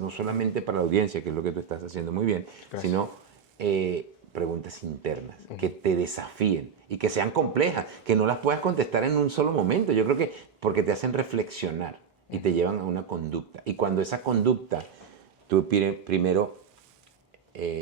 no solamente para la audiencia, que es lo que tú estás haciendo muy bien, sino preguntas internas que te desafíen y que sean complejas, que no las puedas contestar en un solo momento. Yo creo que porque te hacen reflexionar y te llevan a una conducta. Y cuando esa conducta, tú primero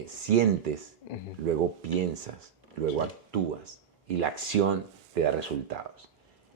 sientes, luego piensas, luego actúas y la acción te da resultados.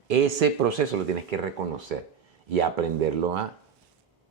Ese proceso lo tienes que reconocer y aprenderlo a,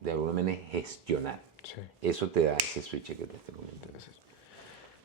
de alguna manera, gestionar. Eso te da ese switch que te estoy comentando.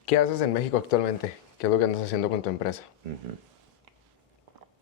¿Qué haces en México actualmente? ¿Qué es lo que andas haciendo con tu empresa?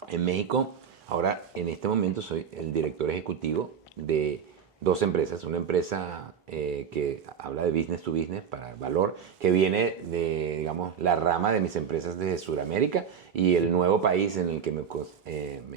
En México, ahora en este momento soy el director ejecutivo de dos empresas. Una empresa que habla de business to business para valor, que viene de, digamos, la rama de mis empresas de Sudamérica y el nuevo país en el que me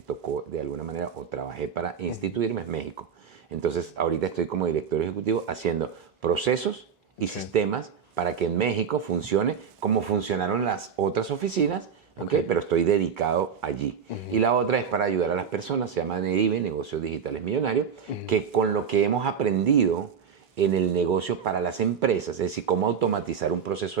tocó de alguna manera o trabajé para instituirme es México. Entonces, ahorita estoy como director ejecutivo haciendo procesos y sistemas para que en México funcione como funcionaron las otras oficinas, pero estoy dedicado allí. Y la otra es para ayudar a las personas, se llama Nerive, Negocios Digitales Millonarios, que con lo que hemos aprendido en el negocio para las empresas, es decir, cómo automatizar un proceso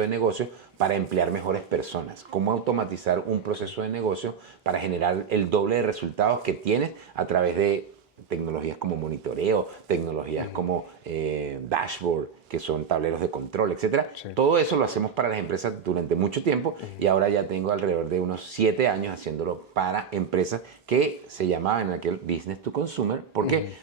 de negocio para emplear mejores personas, cómo automatizar un proceso de negocio para generar el doble de resultados que tienes a través de tecnologías como monitoreo, tecnologías como dashboard, que son tableros de control, etc. Todo eso lo hacemos para las empresas durante mucho tiempo y ahora ya tengo alrededor de unos 7 años haciéndolo para empresas que se llamaban en aquel business to consumer. ¿Por qué?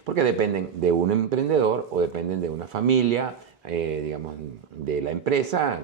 Porque dependen de un emprendedor o dependen de una familia, digamos, de la empresa.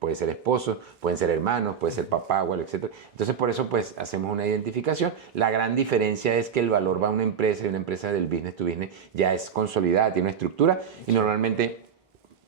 Puede ser esposo, pueden ser hermanos, puede ser papá, abuelo, etc. Entonces, por eso, pues, hacemos una identificación. La gran diferencia es que el valor va a una empresa y una empresa del business to business ya es consolidada, tiene una estructura y normalmente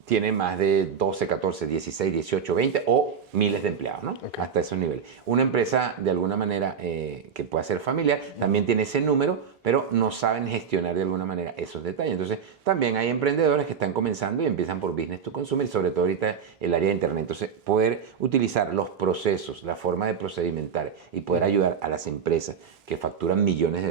tiene más de 12, 14, 16, 18, 20 o miles de empleados, ¿no? Hasta esos niveles. Una empresa, de alguna manera, que pueda ser familiar, también tiene ese número, pero no saben gestionar de alguna manera esos detalles. Entonces, también hay emprendedores que están comenzando y empiezan por business to consumer, y sobre todo ahorita el área de internet. Entonces, poder utilizar los procesos, la forma de procedimentar y poder ayudar a las empresas que facturan millones de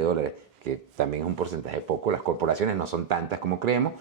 dólares, que también es un porcentaje poco, las corporaciones no son tantas como creemos.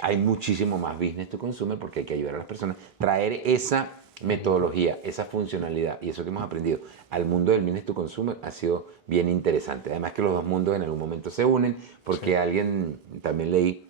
Hay muchísimo más business to consumer porque hay que ayudar a las personas. Traer esa metodología, esa funcionalidad y eso que hemos aprendido al mundo del business to consumer ha sido bien interesante. Además que los dos mundos en algún momento se unen porque alguien también leí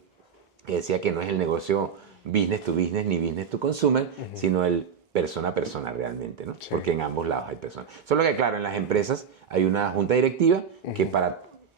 que decía que no es el negocio business to business ni business to consumer, sino el persona a persona realmente, ¿no? Porque en ambos lados hay personas. Solo que claro, en las empresas hay una junta directiva que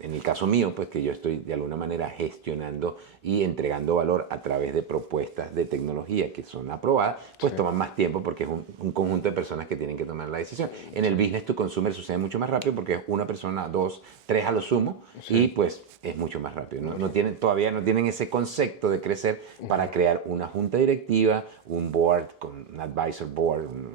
en el caso mío, pues que yo estoy de alguna manera gestionando y entregando valor a través de propuestas de tecnología que son aprobadas, pues toman más tiempo porque es un conjunto de personas que tienen que tomar la decisión. En el business to consumer sucede mucho más rápido porque es una persona, dos, tres a lo sumo y pues es mucho más rápido. Todavía no tienen ese concepto de crecer para crear una junta directiva, un board, un advisor board,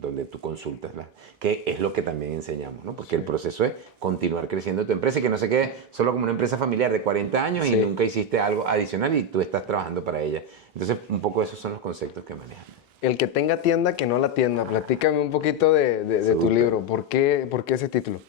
donde tú consultas, que es lo que también enseñamos, ¿no? Porque el proceso es continuar creciendo tu empresa empresa y que no se quede solo como una empresa familiar de 40 años y nunca hiciste algo adicional y tú estás trabajando para ella. Entonces, un poco esos son los conceptos que manejan. El que tenga tienda, que no la tienda. Platícame un poquito de tu libro. ¿Por qué ese título?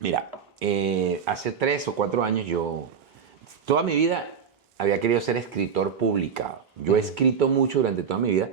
Mira, hace 3 o 4 años toda mi vida había querido ser escritor publicado. Yo he escrito mucho durante toda mi vida,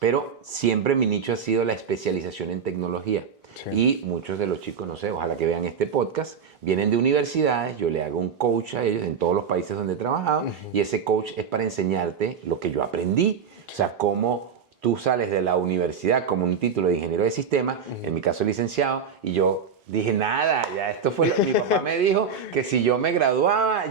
pero siempre mi nicho ha sido la especialización en tecnología. Sí. Y muchos de los chicos, no sé, ojalá que vean este podcast, vienen de universidades, yo le hago un coach a ellos en todos los países donde he trabajado, y ese coach es para enseñarte lo que yo aprendí, o sea, cómo tú sales de la universidad como un título de ingeniero de sistemas, en mi caso licenciado, y yo dije, nada, ya esto fue mi papá me dijo que si yo me graduaba,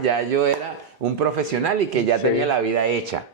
ya yo era un profesional y que ya tenía la vida hecha.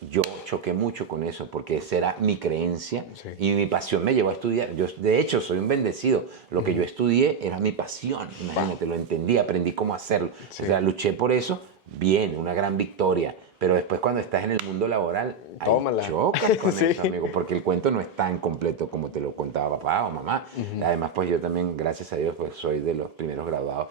Yo choqué mucho con eso porque esa era mi creencia y mi pasión me llevó a estudiar. Yo, de hecho, soy un bendecido. Lo que yo estudié era mi pasión. Imagínate, lo entendí, aprendí cómo hacerlo. O sea, luché por eso, bien, una gran victoria. Pero después cuando estás en el mundo laboral, chocas con eso, amigo, porque el cuento no es tan completo como te lo contaba papá o mamá. Además, pues yo también, gracias a Dios, pues soy de los primeros graduados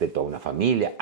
de toda una familia.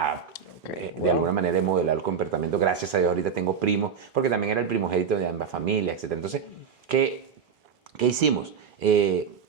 De alguna manera he modelado el comportamiento. Gracias a Dios ahorita tengo primos, porque también era el primogénito de ambas familias, etc. Entonces, ¿qué hicimos?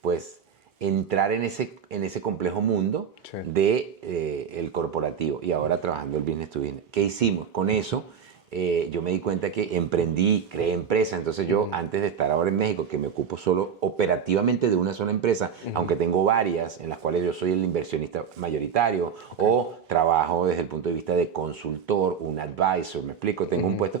Pues entrar en ese complejo mundo de el corporativo y ahora trabajando el business to business. ¿Qué hicimos? Con eso yo me di cuenta que emprendí, creé empresa. Entonces yo, antes de estar ahora en México, que me ocupo solo operativamente de una sola empresa, aunque tengo varias en las cuales yo soy el inversionista mayoritario o trabajo desde el punto de vista de consultor, un advisor, me explico, tengo un puesto,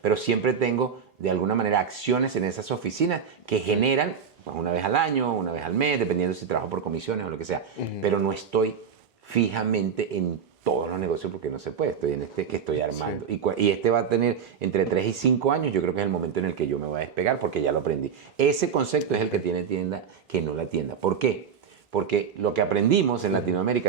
pero siempre tengo de alguna manera acciones en esas oficinas que generan pues, una vez al año, una vez al mes, dependiendo si trabajo por comisiones o lo que sea, pero no estoy fijamente en todos los negocios porque no se puede, estoy en este que estoy armando. Y este va a tener entre 3 y 5 años, yo creo que es el momento en el que yo me voy a despegar porque ya lo aprendí. Ese concepto es el que tiene tienda que no la tienda. ¿Por qué? Porque lo que aprendimos en Latinoamérica,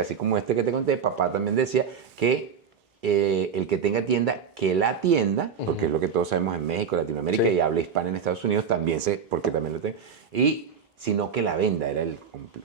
así como este que te conté, papá también decía que el que tenga tienda, que la tienda, porque es lo que todos sabemos en México, Latinoamérica y habla hispana en Estados Unidos, también sé, porque también lo tengo, y sino que la venda, era el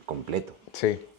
completo.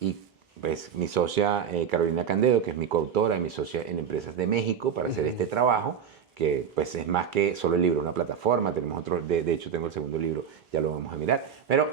Y pues mi socia Carolina Candedo, que es mi coautora y mi socia en Empresas de México para hacer este trabajo, que pues es más que solo el libro, una plataforma, tenemos otro, de hecho tengo el segundo libro, ya lo vamos a mirar, pero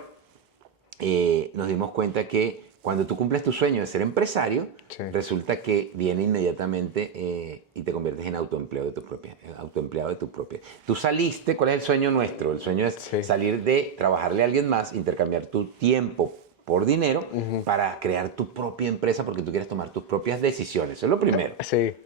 nos dimos cuenta que cuando tú cumples tu sueño de ser empresario, resulta que viene inmediatamente y te conviertes en autoempleado de tu propia. Tú saliste, ¿cuál es el sueño nuestro? El sueño es salir de trabajarle a alguien más, intercambiar tu tiempo por dinero para crear tu propia empresa porque tú quieres tomar tus propias decisiones. Eso es lo primero.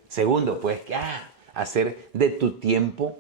Segundo, pues hacer de tu tiempo,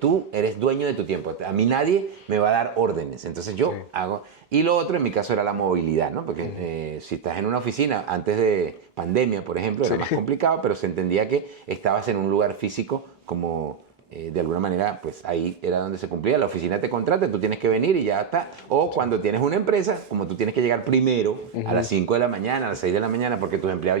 tú eres dueño de tu tiempo. A mí nadie me va a dar órdenes. Entonces yo hago... Y lo otro en mi caso era la movilidad, ¿no? Porque si estás en una oficina, antes de pandemia, por ejemplo, era más complicado, pero se entendía que estabas en un lugar físico como... de alguna manera, pues ahí era donde se cumplía. La oficina te contrata, tú tienes que venir y ya está. O cuando tienes una empresa, como tú tienes que llegar primero a las 5 de la mañana, a las 6 de la mañana, porque tus empleados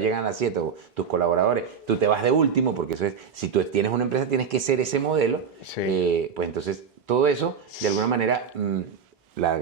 llegan a las 7 o tus colaboradores, tú te vas de último, porque eso es, si tú tienes una empresa, tienes que ser ese modelo. Pues entonces, todo eso, de alguna manera,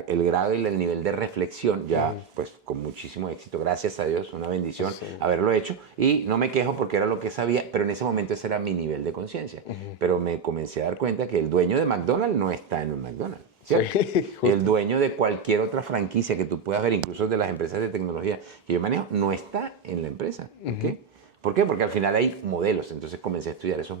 el grado y el nivel de reflexión, ya pues con muchísimo éxito, gracias a Dios, una bendición haberlo hecho, y no me quejo porque era lo que sabía, pero en ese momento ese era mi nivel de conciencia, pero me comencé a dar cuenta que el dueño de McDonald's no está en un McDonald's, ¿cierto? El dueño de cualquier otra franquicia que tú puedas ver, incluso de las empresas de tecnología que yo manejo, no está en la empresa, ¿ok? ¿Por qué? Porque al final hay modelos, entonces comencé a estudiar esos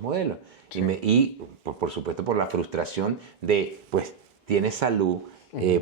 modelos, y pues, por supuesto por la frustración de, pues, tienes salud,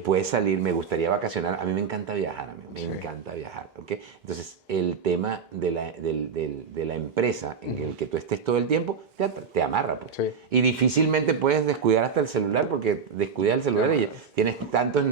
puedes salir, me gustaría vacacionar, a mí me encanta viajar, amigo, me encanta viajar, ¿ok? Entonces, el tema de la empresa en el que tú estés todo el tiempo, te amarra, pues. Y difícilmente puedes descuidar hasta el celular, porque descuidas el celular y ya tienes tantos...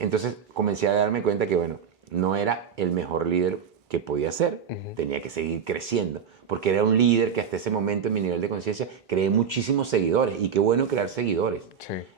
Entonces, comencé a darme cuenta que, bueno, no era el mejor líder que podía ser, tenía que seguir creciendo, porque era un líder que hasta ese momento en mi nivel de conciencia creé muchísimos seguidores, y qué bueno crear seguidores.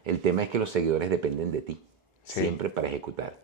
El tema es que los seguidores dependen de ti, siempre para ejecutar.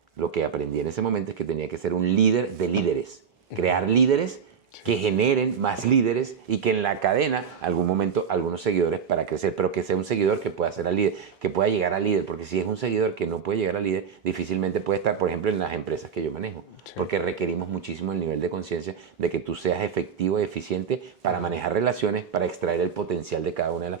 Lo que aprendí en ese momento es que tenía que ser un líder de líderes, crear líderes que generen más líderes y que en la cadena, algún momento, algunos seguidores para crecer, pero que sea un seguidor que pueda ser al líder, que pueda llegar al líder, porque si es un seguidor que no puede llegar al líder, difícilmente puede estar, por ejemplo, en las empresas que yo manejo, porque requerimos muchísimo el nivel de conciencia de que tú seas efectivo y eficiente para manejar relaciones, para extraer el potencial de cada una de las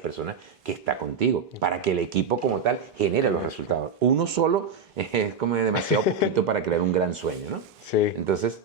personas que está contigo, para que el equipo como tal genere los resultados. Uno solo es como demasiado poquito para crear un gran sueño, ¿no? Sí. Entonces,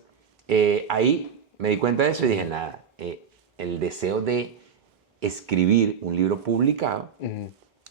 ahí me di cuenta de eso y dije, nada, el deseo de escribir un libro publicado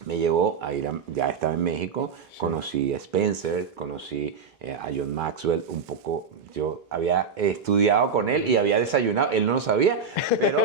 me llevó a ir ya estaba en México, conocí a Spencer, conocí a John Maxwell, un poco, yo había estudiado con él y había desayunado, él no lo sabía, pero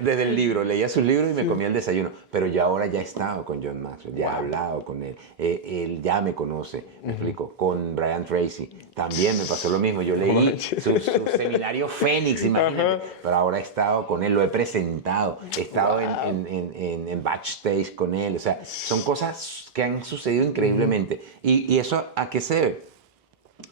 desde el libro, leía sus libros y me comía el desayuno, pero ya ahora ya he estado con John Maxwell, ya he hablado con él, él ya me conoce, me explico, con Brian Tracy, también me pasó lo mismo, yo leí su seminario Fénix, imagínate, pero ahora he estado con él, lo he presentado, he estado en backstage con él, o sea, son cosas que han sucedido increíblemente. ¿Y eso a qué se debe?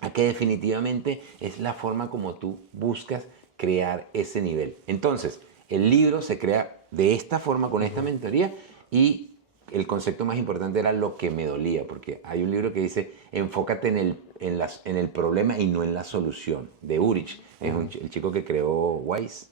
A que definitivamente es la forma como tú buscas crear ese nivel. Entonces, el libro se crea de esta forma, con esta mentoría, y el concepto más importante era lo que me dolía, porque hay un libro que dice, enfócate en el problema y no en la solución, de Urich, es el chico que creó Wise,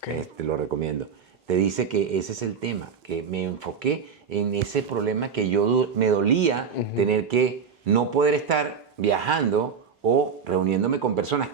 te lo recomiendo. Te dice que ese es el tema, que me enfoqué en ese problema que me dolía tener que no poder estar viajando o reuniéndome con personas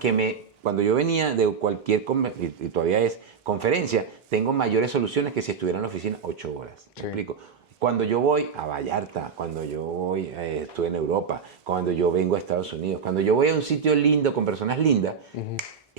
cuando yo venía de cualquier, y todavía es conferencia, tengo mayores soluciones que si estuviera en la oficina 8 horas. ¿Me explico? Cuando yo voy a Vallarta, cuando yo voy, estuve en Europa, cuando yo vengo a Estados Unidos, cuando yo voy a un sitio lindo con personas lindas,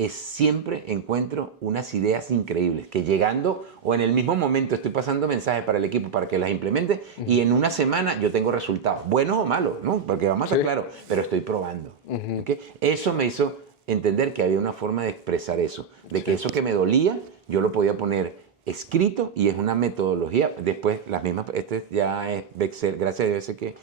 siempre encuentro unas ideas increíbles que llegando o en el mismo momento estoy pasando mensajes para el equipo para que las implemente y en una semana yo tengo resultados, buenos o malos, ¿no? Porque vamos a estar claros, pero estoy probando. ¿Okay? Eso me hizo entender que había una forma de expresar eso, de que eso que me dolía yo lo podía poner escrito y es una metodología. Después las mismas, este ya es bestseller, gracias a Dios sé que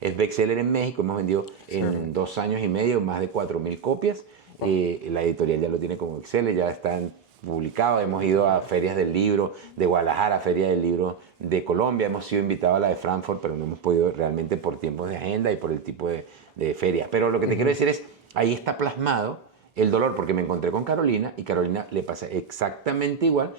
es bestseller en México, hemos vendido en 2 años y medio más de 4,000 copias. La editorial ya lo tiene como Excel, ya están publicados. Hemos ido a ferias del libro de Guadalajara, feria del libro de Colombia. Hemos sido invitados a la de Frankfurt, pero no hemos podido realmente por tiempos de agenda y por el tipo de feria. Pero lo que te quiero decir es, ahí está plasmado el dolor, porque me encontré con Carolina y Carolina le pasa exactamente igual,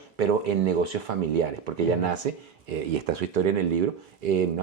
pero en negocios familiares, porque ella nace, y está su historia en el libro, en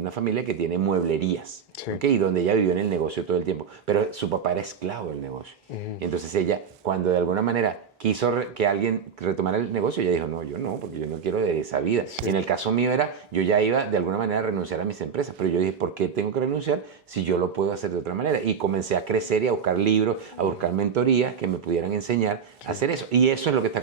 una familia que tiene mueblerías, ¿okay? Y donde ella vivió en el negocio todo el tiempo, pero su papá era esclavo del negocio. Y entonces ella, cuando de alguna manera quiso que alguien retomara el negocio, ella dijo, no, yo no, porque yo no quiero de esa vida. Y en el caso mío era, yo ya iba de alguna manera a renunciar a mis empresas, pero yo dije, ¿por qué tengo que renunciar si yo lo puedo hacer de otra manera? Y comencé a crecer y a buscar libros, a buscar mentorías que me pudieran enseñar a hacer eso. Y eso es lo que está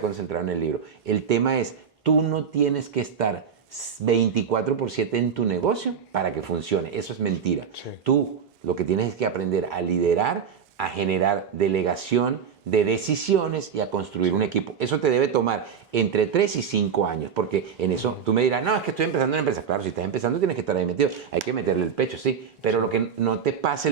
concentrado en el libro. El tema es, tú no tienes que estar 24/7 en tu negocio para que funcione. Eso es mentira. Tú lo que tienes es que aprender a liderar, a generar delegación de decisiones y a construir un equipo. Eso te debe tomar entre 3 y 5 años, porque en eso tú me dirás, no, es que estoy empezando una empresa. Claro, si estás empezando tienes que estar ahí metido, hay que meterle el pecho, sí, pero lo que no te pase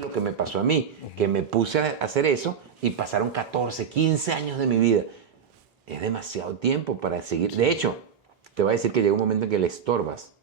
lo que me pasó a mí, que me puse a hacer eso y pasaron 14, 15 años de mi vida. Es demasiado tiempo para seguir. De hecho, te voy a decir que llega un momento en que le estorbas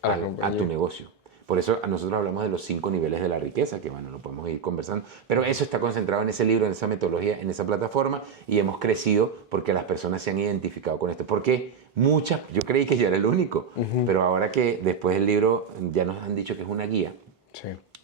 a tu negocio. Por eso nosotros hablamos de los 5 niveles de la riqueza, que bueno, lo podemos ir conversando. Pero eso está concentrado en ese libro, en esa metodología, en esa plataforma, y hemos crecido porque las personas se han identificado con esto. Porque yo creí que yo era el único, pero ahora que después del libro ya nos han dicho que es una guía,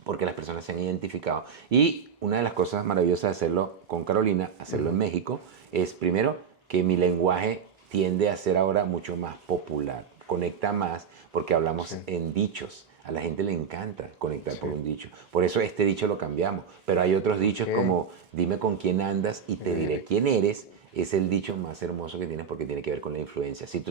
porque las personas se han identificado. Y una de las cosas maravillosas de hacerlo con Carolina, hacerlo en México, es primero que mi lenguaje tiende a ser ahora mucho más popular, conecta más porque hablamos en dichos. A la gente le encanta conectar por un dicho. Por eso este dicho lo cambiamos. Pero hay otros dichos como, dime con quién andas y te diré quién eres. Es el dicho más hermoso que tienes porque tiene que ver con la influencia. Si tú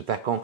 estás con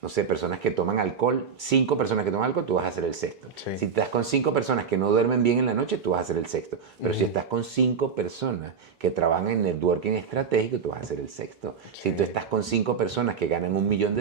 no sé, personas que toman alcohol, 5 personas que toman alcohol, tú vas a ser el sexto. Sí. Si estás con 5 personas que no duermen bien en la noche, tú vas a ser el sexto. Pero si estás con 5 personas que trabajan en networking estratégico, tú vas a ser el sexto. Sí. Si tú estás con 5 personas que ganan $1 millón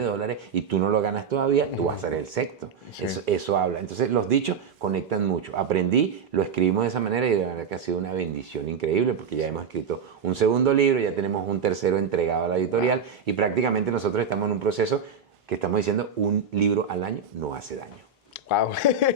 y tú no lo ganas todavía, tú vas a ser el sexto. Sí. Eso habla. Entonces los dichos conectan mucho. Aprendí, lo escribimos de esa manera y de verdad que ha sido una bendición increíble porque ya hemos escrito un segundo libro, ya tenemos un tercero entregado a la editorial y prácticamente nosotros estamos en un proceso que estamos diciendo un libro al año no hace daño. Wow,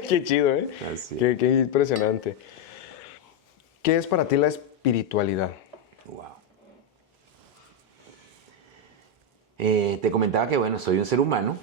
qué chido, ¿eh? Así. Qué impresionante. ¿Qué es para ti la espiritualidad? Wow. Te comentaba que, bueno, soy un ser humano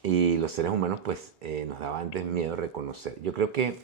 y los seres humanos, pues, nos daba antes miedo reconocer. Yo creo que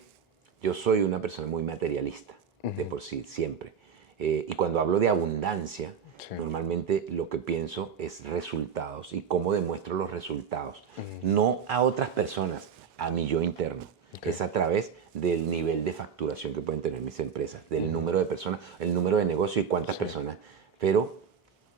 yo soy una persona muy materialista, de por sí, siempre. Y cuando hablo de abundancia, Sí. normalmente lo que pienso es resultados y cómo demuestro los resultados. No a otras personas, a mi yo interno. Okay. Es a través del nivel de facturación que pueden tener mis empresas, del número de personas, el número de negocio y cuántas personas. Pero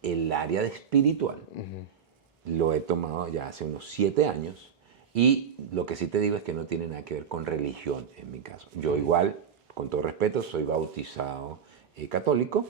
el área de espiritual lo he tomado ya hace unos 7 años y lo que sí te digo es que no tiene nada que ver con religión en mi caso. Yo igual, con todo respeto, soy bautizado católico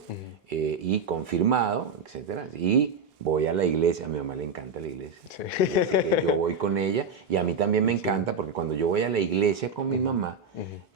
y confirmado, etcétera, y voy a la iglesia. A mi mamá le encanta la iglesia. Sí. Así que yo voy con ella y a mí también me encanta porque cuando yo voy a la iglesia con mi mamá,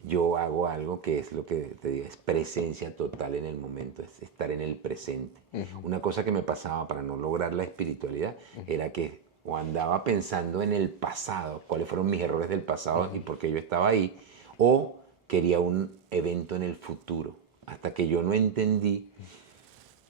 yo hago algo que es lo que te digo, es presencia total en el momento, es estar en el presente. Una cosa que me pasaba para no lograr la espiritualidad era que o andaba pensando en el pasado, cuáles fueron mis errores del pasado y por qué yo estaba ahí, o quería un evento en el futuro, hasta que yo no entendí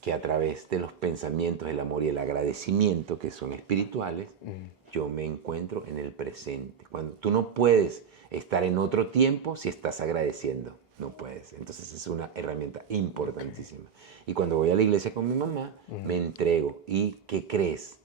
que a través de los pensamientos, el amor y el agradecimiento, que son espirituales, yo me encuentro en el presente. Cuando tú no puedes estar en otro tiempo si estás agradeciendo, no puedes. Entonces es una herramienta importantísima. Y cuando voy a la iglesia con mi mamá, me entrego. ¿Y qué crees?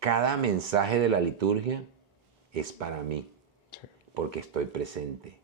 Cada mensaje de la liturgia es para mí, porque estoy presente.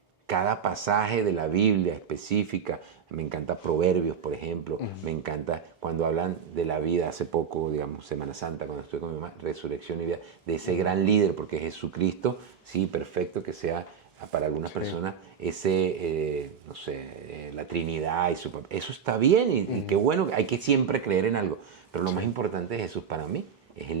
Cada pasaje de la Biblia específica, me encanta Proverbios, por ejemplo, me encanta cuando hablan de la vida, hace poco, digamos, Semana Santa, cuando estuve con mi mamá, resurrección y vida, de ese gran líder, porque Jesucristo, sí, perfecto que sea para algunas personas, ese, no sé, la Trinidad y su papá, eso está bien y qué bueno, hay que siempre creer en algo, pero lo más importante de Jesús para mí es el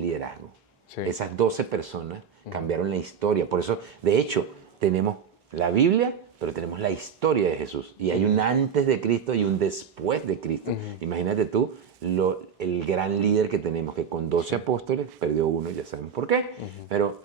liderazgo. Sí. Esas 12 personas cambiaron la historia, por eso, de hecho, tenemos la Biblia, pero tenemos la historia de Jesús. Y hay un antes de Cristo y un después de Cristo. Imagínate tú el gran líder que tenemos, que con 12 apóstoles, perdió uno, ya sabemos por qué, pero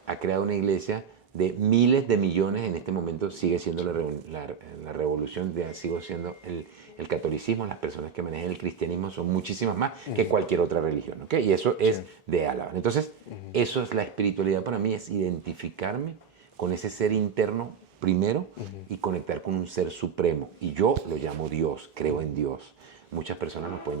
ha creado una iglesia de miles de millones. En este momento sigue siendo la revolución, sigue siendo el catolicismo. Las personas que manejan el cristianismo son muchísimas más que cualquier otra religión. ¿Okay? Y eso es de Álava. Entonces, eso es la espiritualidad para mí, es identificarme con ese ser interno primero y conectar con un ser supremo. Y yo lo llamo Dios, creo en Dios. Muchas personas lo pueden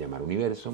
llamar universo,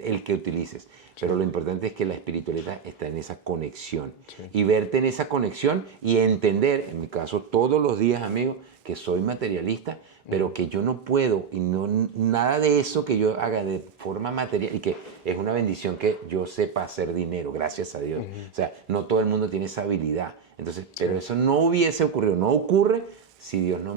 el que utilices. Pero lo importante es que la espiritualidad está en esa conexión. Y verte en esa conexión y entender, en mi caso, todos los días, amigo, que soy materialista, pero que yo no puedo, y no, nada de eso que yo haga de forma material, y que es una bendición que yo sepa hacer dinero, gracias a Dios. O sea, no todo el mundo tiene esa habilidad. Entonces, pero eso no hubiese ocurrido, no ocurre si Dios no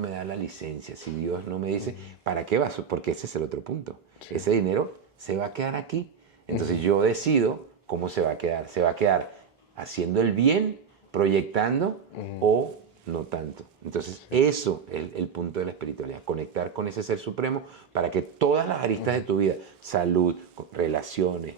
me da la licencia, si Dios no me dice, ¿para qué vas? Porque ese es el otro punto. Ese dinero se va a quedar aquí. Entonces yo decido cómo se va a quedar. Se va a quedar haciendo el bien, proyectando o no tanto. Entonces eso es el punto de la espiritualidad, conectar con ese ser supremo para que todas las aristas de tu vida, salud, relaciones,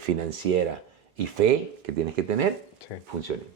financiera y fe que tienes que tener, funcionen.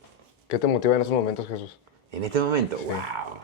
¿Qué te motiva en esos momentos, Jesús? En este momento, wow.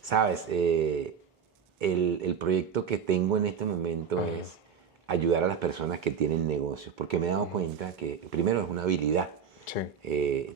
Sabes, el proyecto que tengo en este momento es ayudar a las personas que tienen negocios, porque me he dado cuenta que primero es una habilidad.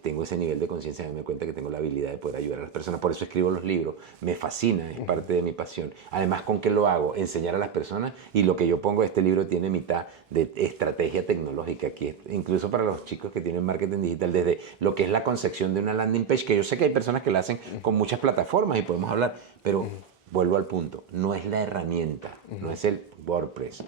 Tengo ese nivel de conciencia de darme cuenta que tengo la habilidad de poder ayudar a las personas, por eso escribo los libros, me fascina, es parte de mi pasión. Además, ¿con qué lo hago? Enseñar a las personas, y lo que yo pongo, este libro tiene mitad de estrategia tecnológica, aquí incluso para los chicos que tienen marketing digital, desde lo que es la concepción de una landing page, que yo sé que hay personas que la hacen con muchas plataformas y podemos hablar, pero vuelvo al punto, no es la herramienta, no es el WordPress,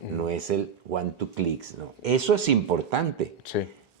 no es el one to clicks, no. Eso es importante.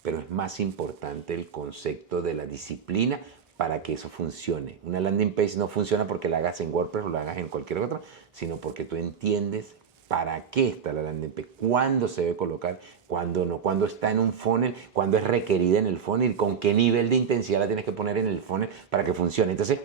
pero es más importante el concepto de la disciplina para que eso funcione. Una landing page no funciona porque la hagas en WordPress o la hagas en cualquier otra, sino porque tú entiendes para qué está la landing page, cuándo se debe colocar, cuándo no, cuándo está en un funnel, cuándo es requerida en el funnel, con qué nivel de intensidad la tienes que poner en el funnel para que funcione. Entonces,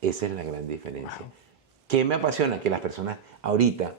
esa es la gran diferencia. Wow. ¿Qué me apasiona? Que las personas ahorita,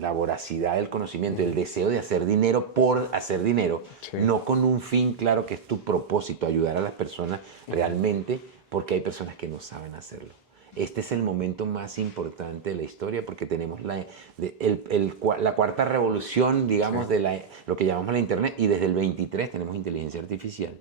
la voracidad del conocimiento y el deseo de hacer dinero por hacer dinero, Sí. no con un fin claro que es tu propósito, ayudar a las personas realmente, porque hay personas que no saben hacerlo. Este es el momento más importante de la historia porque tenemos la cuarta revolución, digamos, Sí. de lo que llamamos la Internet, y desde el 23 tenemos inteligencia artificial,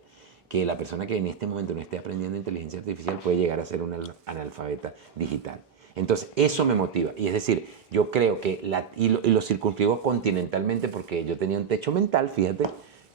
que la persona que en este momento no esté aprendiendo inteligencia artificial puede llegar a ser un analfabeta digital. Entonces, eso me motiva. Y es decir, yo creo que, lo circunscribo continentalmente porque yo tenía un techo mental, fíjate,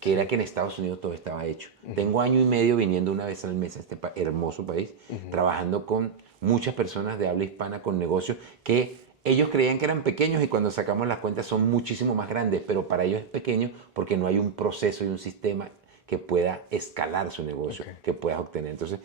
que era que en Estados Unidos todo estaba hecho. Tengo año y medio viniendo una vez al mes a este hermoso país, trabajando con muchas personas de habla hispana con negocios que ellos creían que eran pequeños y cuando sacamos las cuentas son muchísimo más grandes, pero para ellos es pequeño porque no hay un proceso y un sistema que pueda escalar su negocio, que puedas obtener. Entonces,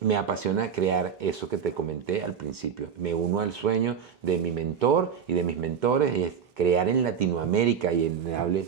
me apasiona crear eso que te comenté al principio. Me uno al sueño de mi mentor y de mis mentores, y es crear en Latinoamérica y en habla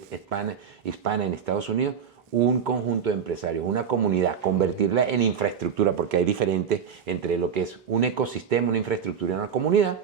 hispana en Estados Unidos un conjunto de empresarios, una comunidad, convertirla en infraestructura, porque hay diferentes entre lo que es un ecosistema, una infraestructura y una comunidad,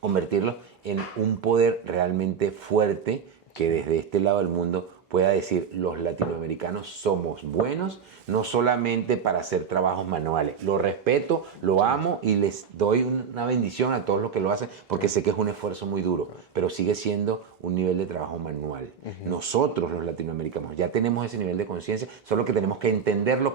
convertirlo en un poder realmente fuerte que desde este lado del mundo pueda decir, los latinoamericanos somos buenos, no solamente para hacer trabajos manuales. Lo respeto, lo amo y les doy una bendición a todos los que lo hacen, porque sé que es un esfuerzo muy duro, pero sigue siendo un nivel de trabajo manual. Nosotros, los latinoamericanos, ya tenemos ese nivel de conciencia, solo que tenemos que entenderlo,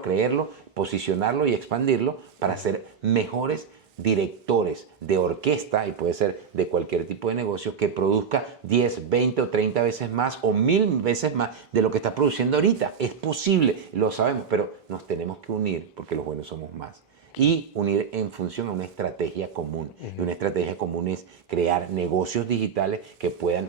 creerlo, posicionarlo y expandirlo para ser mejores directores de orquesta, y puede ser de cualquier tipo de negocio, que produzca 10, 20 o 30 veces más o 1000 veces más de lo que está produciendo ahorita. Es posible, lo sabemos, pero nos tenemos que unir porque los buenos somos más. Y unir en función a una estrategia común. Y una estrategia común es crear negocios digitales que puedan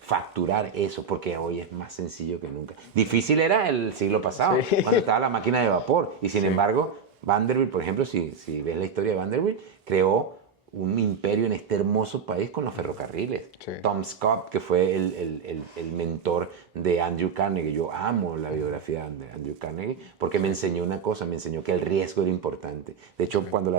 facturar eso, porque hoy es más sencillo que nunca. Difícil era el siglo pasado, cuando estaba la máquina de vapor, y sin embargo Vanderbilt, por ejemplo, si ves la historia de Vanderbilt, creó un imperio en este hermoso país con los ferrocarriles. Sí. Tom Scott, que fue el mentor de Andrew Carnegie. Yo amo la biografía de Andrew Carnegie porque me enseñó una cosa, me enseñó que el riesgo era importante. De hecho, cuando la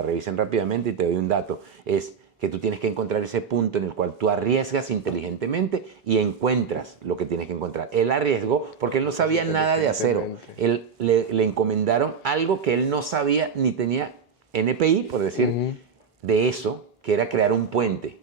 revisen rápidamente, y te doy un dato, es que tú tienes que encontrar ese punto en el cual tú arriesgas inteligentemente y encuentras lo que tienes que encontrar. Él arriesgó porque él no sabía nada de acero. Él le encomendaron algo que él no sabía ni tenía NPI, por decir, de eso, que era crear un puente.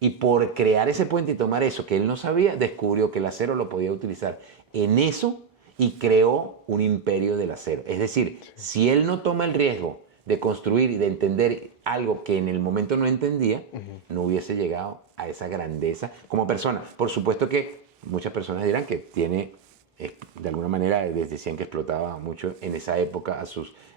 Y por crear ese puente y tomar eso que él no sabía, descubrió que el acero lo podía utilizar en eso y creó un imperio del acero. Es decir, si él no toma el riesgo de construir y de entender algo que en el momento no entendía, no hubiese llegado a esa grandeza como persona. Por supuesto que muchas personas dirán que tiene, de alguna manera, les decían que explotaba mucho en esa época a sus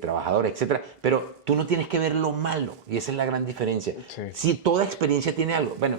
trabajadores, etc. Pero tú no tienes que ver lo malo, y esa es la gran diferencia. Sí. Si toda experiencia tiene algo, bueno,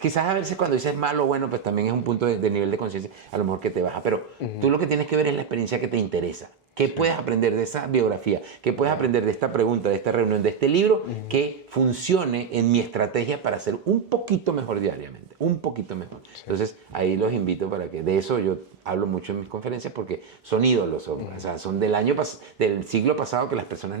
quizás a veces cuando dices malo o bueno, pues también es un punto de nivel de conciencia, a lo mejor que te baja, pero tú lo que tienes que ver es la experiencia que te interesa. ¿Qué puedes aprender de esa biografía? ¿Qué puedes aprender de esta pregunta, de esta reunión, de este libro que funcione en mi estrategia para ser un poquito mejor diariamente? Un poquito mejor. Sí. Entonces, ahí los invito para que de eso yo hablo mucho en mis conferencias porque son ídolos, o sea, son del siglo pasado que las personas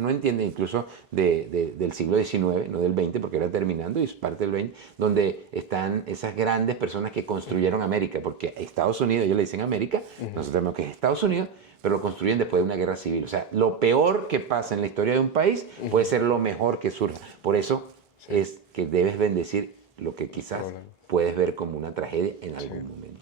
no entienden, incluso del siglo XIX, no del XX, porque era terminando y es parte del XX, donde están esas grandes personas que construyeron América, porque Estados Unidos, ellos le dicen América, nosotros sabemos que es Estados Unidos, pero lo construyen después de una guerra civil. O sea, lo peor que pasa en la historia de un país puede ser lo mejor que surja. Por eso es que debes bendecir lo que quizás puedes ver como una tragedia en algún momento.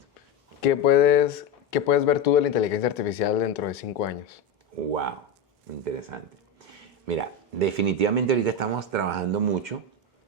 ¿Qué puedes ver tú de la inteligencia artificial dentro de 5 años? ¡Wow! Interesante. Mira, definitivamente ahorita estamos trabajando mucho.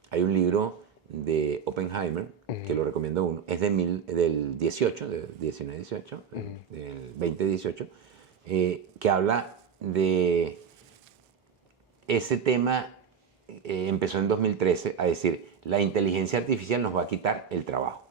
Hay un libro de Oppenheimer, que lo recomiendo uno. Es del 18, del 19-18, del 2018, que habla de ese tema. Empezó en 2013 a decir, la inteligencia artificial nos va a quitar el trabajo.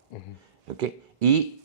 ¿Okay? Y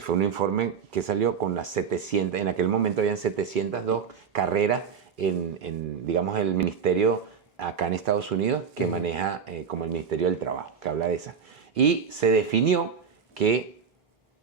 fue un informe que salió con las 700, en aquel momento habían 702 carreras digamos, el ministerio acá en Estados Unidos que maneja como el Ministerio del Trabajo, que habla de esa. Y se definió que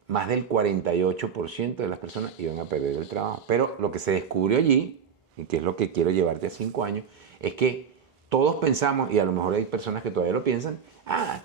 más del 48% de las personas iban a perder el trabajo. Pero lo que se descubrió allí, y que es lo que quiero llevarte a 5 años, es que todos pensamos, y a lo mejor hay personas que todavía lo piensan,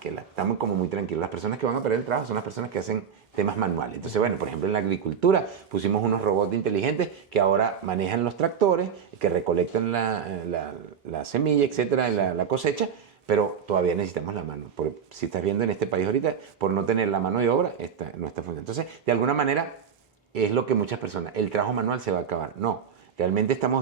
estamos como muy tranquilos. Las personas que van a perder el trabajo son las personas que hacen temas manuales. Entonces, bueno, por ejemplo, en la agricultura pusimos unos robots inteligentes que ahora manejan los tractores, que recolectan la semilla, etcétera, la cosecha, pero todavía necesitamos la mano. Si estás viendo en este país ahorita, por no tener la mano de obra, no está funcionando. Entonces, de alguna manera, es lo que muchas personas, el trabajo manual se va a acabar. No, realmente estamos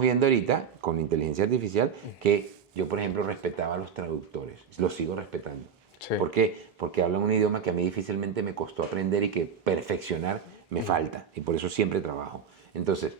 viendo ahorita, con inteligencia artificial, que yo, por ejemplo, respetaba a los traductores, los sigo respetando. Sí. ¿Por qué? Porque hablan un idioma que a mí difícilmente me costó aprender y que perfeccionar me falta, y por eso siempre trabajo. Entonces,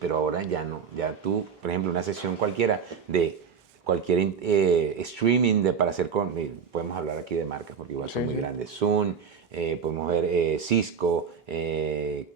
pero ahora ya no, ya tú, por ejemplo, una sesión cualquiera de cualquier streaming para hacer podemos hablar aquí de marcas porque igual son muy grandes, Zoom, podemos ver Cisco, el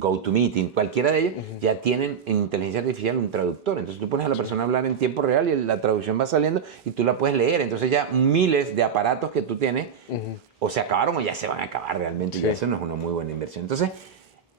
GoToMeeting, cualquiera de ellos, ya tienen en inteligencia artificial un traductor. Entonces tú pones a la persona a hablar en tiempo real y la traducción va saliendo y tú la puedes leer. Entonces ya miles de aparatos que tú tienes o se acabaron o ya se van a acabar realmente. Y eso no es una muy buena inversión. Entonces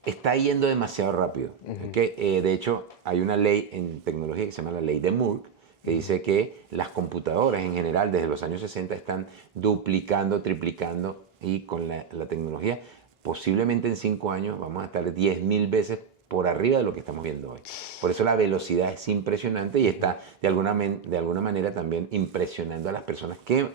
está yendo demasiado rápido. ¿Okay? De hecho, hay una ley en tecnología que se llama la ley de Moore, que dice que las computadoras en general desde los años 60 están duplicando, triplicando y con la tecnología posiblemente en 5 años vamos a estar 10.000 veces por arriba de lo que estamos viendo hoy. Por eso la velocidad es impresionante y está de alguna manera también impresionando a las personas que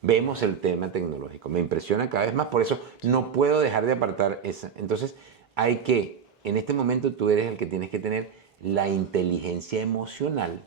vemos el tema tecnológico. Me impresiona cada vez más, por eso no puedo dejar de apartar esa. Entonces en este momento tú eres el que tienes que tener la inteligencia emocional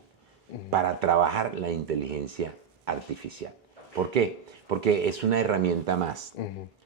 para trabajar la inteligencia artificial. ¿Por qué? Porque es una herramienta más.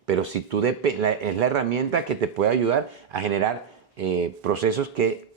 Pero si es la herramienta que te puede ayudar a generar procesos que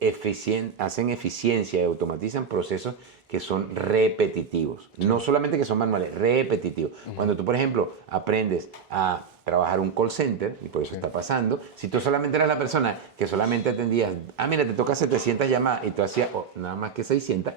hacen eficiencia y automatizan procesos que son repetitivos. No solamente que son manuales, repetitivos. Cuando tú, por ejemplo, aprendes a trabajar un call center, y por eso está pasando, si tú solamente eras la persona que solamente atendías, mira, te toca 700 llamadas y tú hacías nada más que 600,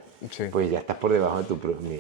pues ya estás por debajo de tu...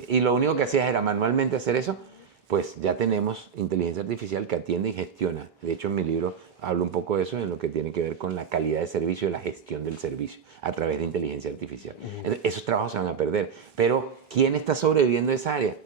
Y lo único que hacías era manualmente hacer eso, pues ya tenemos inteligencia artificial que atiende y gestiona. De hecho, en mi libro hablo un poco de eso, en lo que tiene que ver con la calidad de servicio y la gestión del servicio a través de inteligencia artificial. Esos trabajos se van a perder. Pero, ¿quién está sobreviviendo a esa área?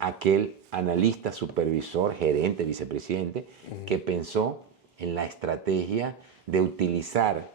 Aquel analista, supervisor, gerente, vicepresidente, que pensó en la estrategia de utilizar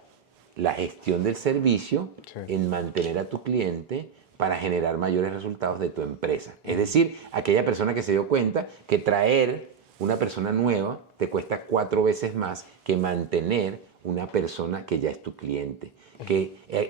la gestión del servicio en mantener a tu cliente para generar mayores resultados de tu empresa. Es decir, aquella persona que se dio cuenta que traer una persona nueva te cuesta 4 veces más que mantener una persona que ya es tu cliente.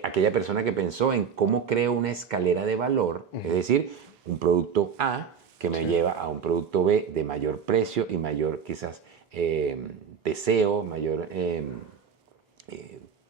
Aquella persona que pensó en cómo creo una escalera de valor, es decir, un producto A que me lleva a un producto B de mayor precio y mayor quizás deseo, mayor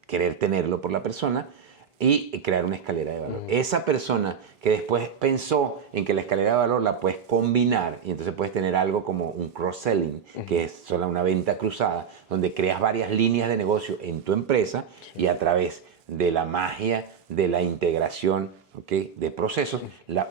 querer tenerlo por la persona, y crear una escalera de valor. Esa persona que después pensó en que la escalera de valor la puedes combinar y entonces puedes tener algo como un cross-selling, que es solo una venta cruzada, donde creas varias líneas de negocio en tu empresa y a través de la magia de la integración de procesos,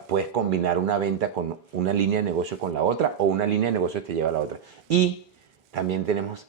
puedes combinar una venta con una línea de negocio con la otra o una línea de negocio te lleva a la otra. Y también tenemos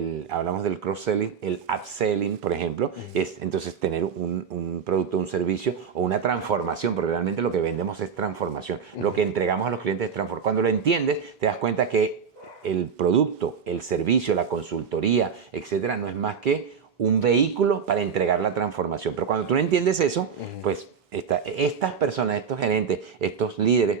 hablamos del cross-selling, el upselling, por ejemplo, es entonces tener un producto, un servicio o una transformación, porque realmente lo que vendemos es transformación. Lo que entregamos a los clientes es transformación. Cuando lo entiendes, te das cuenta que el producto, el servicio, la consultoría, etcétera, no es más que un vehículo para entregar la transformación. Pero cuando tú no entiendes eso, pues estas personas, estos gerentes, estos líderes,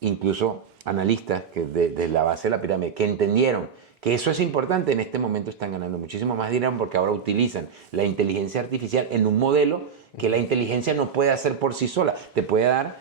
incluso analistas que desde la base de la pirámide, que entendieron que eso es importante, en este momento están ganando muchísimo más dinero porque ahora utilizan la inteligencia artificial en un modelo que la inteligencia no puede hacer por sí sola. Te puede dar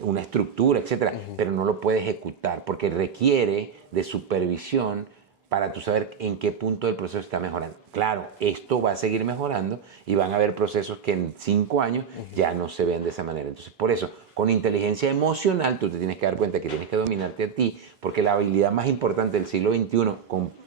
una estructura, etcétera, pero no lo puede ejecutar porque requiere de supervisión para tú saber en qué punto del proceso está mejorando. Claro, esto va a seguir mejorando y van a haber procesos que en 5 años ya no se ven de esa manera. Entonces, por eso, con inteligencia emocional, tú te tienes que dar cuenta que tienes que dominarte a ti, porque la habilidad más importante del siglo XXI,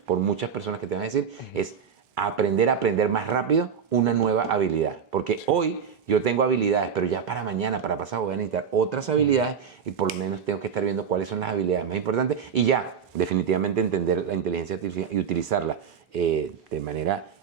por muchas personas que te van a decir, es aprender a aprender más rápido una nueva habilidad. Porque hoy yo tengo habilidades, pero ya para mañana, para pasado, voy a necesitar otras habilidades y por lo menos tengo que estar viendo cuáles son las habilidades más importantes y ya, definitivamente entender la inteligencia artificial y utilizarla de manera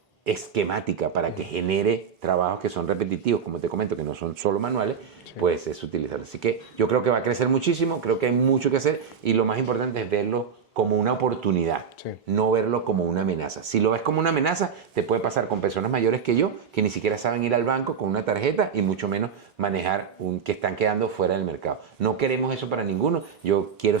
esquemática para que genere trabajos que son repetitivos, como te comento, que no son solo manuales, pues es utilizarlo. Así que yo creo que va a crecer muchísimo, creo que hay mucho que hacer y lo más importante es verlo como una oportunidad, no verlo como una amenaza. Si lo ves como una amenaza, te puede pasar con personas mayores que yo, que ni siquiera saben ir al banco con una tarjeta y mucho menos manejar que están quedando fuera del mercado. No queremos eso para ninguno. Yo quiero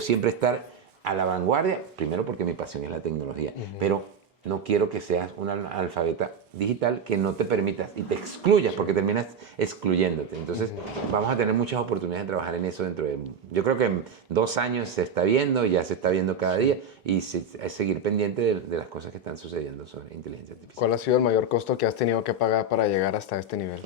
siempre estar a la vanguardia, primero porque mi pasión es la tecnología, pero no quiero que seas una analfabeta digital que no te permitas y te excluyas porque terminas excluyéndote. Entonces vamos a tener muchas oportunidades de trabajar en eso dentro de... Yo creo que en 2 años se está viendo, ya se está viendo cada día y es seguir pendiente de las cosas que están sucediendo sobre inteligencia artificial. ¿Cuál ha sido el mayor costo que has tenido que pagar para llegar hasta este nivel?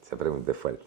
Esa pregunta es fuerte.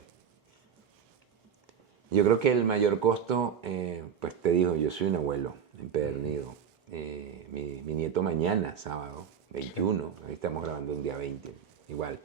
Yo creo que el mayor costo, pues te digo, yo soy un abuelo empedernido. Mi nieto mañana, sábado 21, ahí estamos grabando un día 20, igual,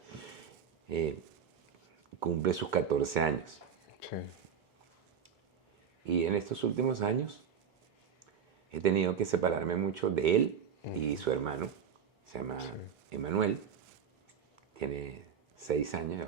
cumple sus 14 años. Sí. Y en estos últimos años he tenido que separarme mucho de él y su hermano, se llama Emanuel, tiene 6 años,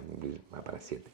va para 7.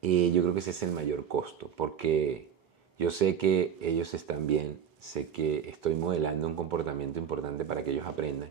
Y yo creo que ese es el mayor costo, porque yo sé que ellos están bien, sé que estoy modelando un comportamiento importante para que ellos aprendan,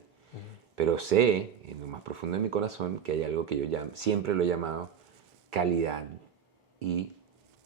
pero sé, en lo más profundo de mi corazón, que hay algo que yo siempre lo he llamado calidad y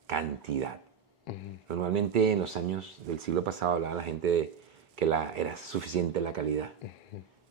cantidad. Normalmente en los años del siglo pasado hablaba la gente de que era suficiente la calidad,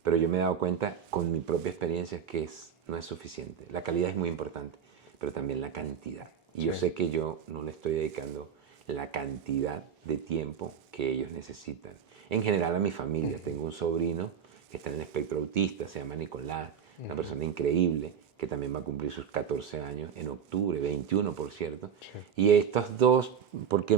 pero yo me he dado cuenta con mi propia experiencia que no es suficiente. La calidad es muy importante, pero también la cantidad. Y yo sé que yo no le estoy dedicando la cantidad de tiempo que ellos necesitan. En general a mi familia, tengo un sobrino que está en el espectro autista, se llama Nicolás, una persona increíble, que también va a cumplir sus 14 años en octubre, 21 por cierto. Y estos dos, ¿por qué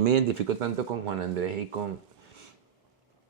me identifico tanto con Juan Andrés y con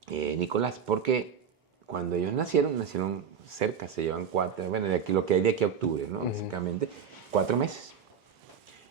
Nicolás? Porque cuando ellos nacieron cerca, se llevan 4, bueno, de aquí, lo que hay de aquí a octubre, ¿no? Básicamente, 4 meses.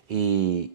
Y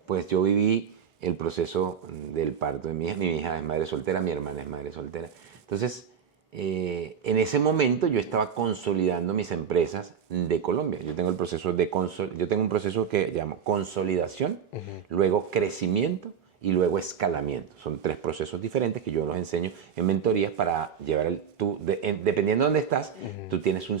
pues yo viví el proceso del parto de mi hija es madre soltera, mi hermana es madre soltera. Entonces, en ese momento yo estaba consolidando mis empresas de Colombia. Yo tengo un proceso que llamo consolidación, luego crecimiento y luego escalamiento. Son 3 procesos diferentes que yo los enseño en mentorías para llevar dependiendo de dónde estás, tú tienes un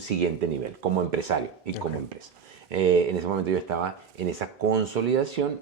siguiente nivel como empresario y como empresa. En ese momento yo estaba en esa consolidación,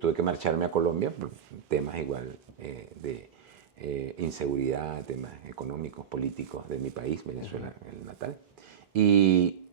tuve que marcharme a Colombia por temas igual de inseguridad, temas económicos, políticos de mi país, Venezuela, el natal. Y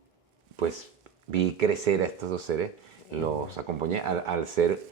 pues vi crecer a estos 2 seres, los acompañé. Al ser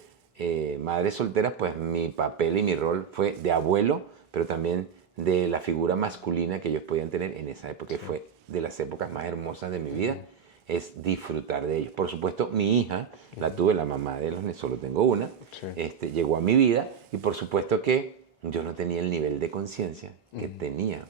madres solteras, pues mi papel y mi rol fue de abuelo, pero también de la figura masculina que ellos podían tener en esa época, que fue de las épocas más hermosas de mi vida. Es disfrutar de ellos. Por supuesto, mi hija, la tuve, la mamá de los, solo tengo una, llegó a mi vida y por supuesto que yo no tenía el nivel de conciencia que tenía.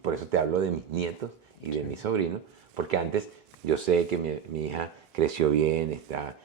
Por eso te hablo de mis nietos y de mis sobrinos, porque antes yo sé que mi hija creció bien, está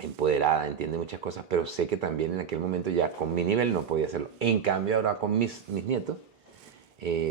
empoderada, entiende muchas cosas, pero sé que también en aquel momento ya con mi nivel no podía hacerlo. En cambio ahora con mis nietos,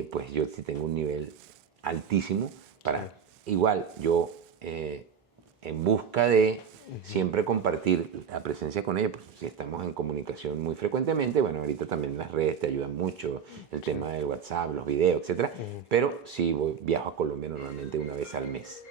pues yo sí tengo un nivel altísimo para... Igual, yo en busca de siempre compartir la presencia con ellos, porque si estamos en comunicación muy frecuentemente, bueno, ahorita también las redes te ayudan mucho, el tema del WhatsApp, los videos, etc. Pero sí viajo a Colombia normalmente una vez al mes.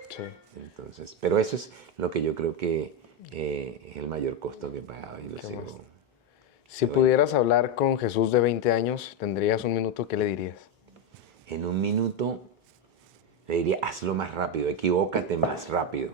Entonces, pero eso es lo que yo creo que es el mayor costo que he pagado. Y lo sigo, si pudieras hablar con Jesús de 20 años, ¿tendrías un minuto? ¿Qué le dirías? En un minuto... le diría, hazlo más rápido, equivócate más rápido.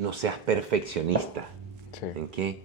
No seas perfeccionista. ¿En qué?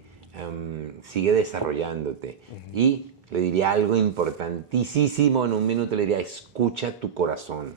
sigue desarrollándote. Y le diría algo importantísimo en un minuto, le diría, escucha tu corazón.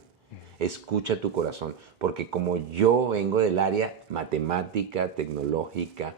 Escucha tu corazón, porque como yo vengo del área matemática, tecnológica,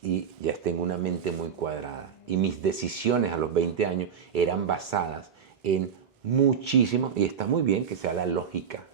y ya tengo una mente muy cuadrada, y mis decisiones a los 20 años eran basadas en muchísimo, y está muy bien que sea la lógica,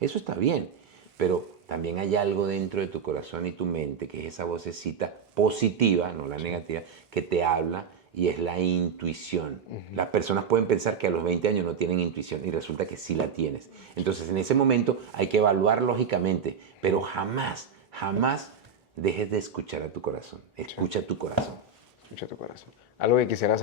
eso está bien, pero también hay algo dentro de tu corazón y tu mente, que es esa vocecita positiva, no la negativa, que te habla, y es la intuición. Las personas pueden pensar que a los 20 años no tienen intuición y resulta que sí la tienes. Entonces en ese momento hay que evaluar lógicamente, pero jamás, jamás dejes de escuchar a tu corazón. Escucha tu corazón. Escucha tu corazón. ¿Algo que quisieras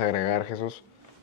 agregar, Jesús,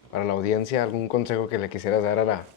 para la audiencia? ¿Algún consejo que le quisieras dar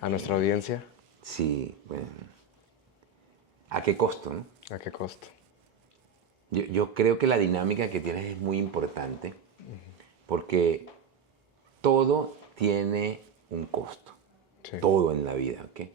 a nuestra audiencia? Sí, bueno. ¿A qué costo, no? ¿A qué costo? Yo creo que la dinámica que tienes es muy importante porque todo tiene un costo. Sí. Todo en la vida, ¿ok?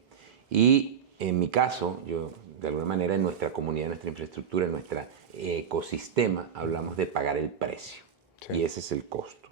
Y en mi caso, yo de alguna manera en nuestra comunidad, en nuestra infraestructura, en nuestro ecosistema, hablamos de pagar el precio. Sí. Y ese es el costo.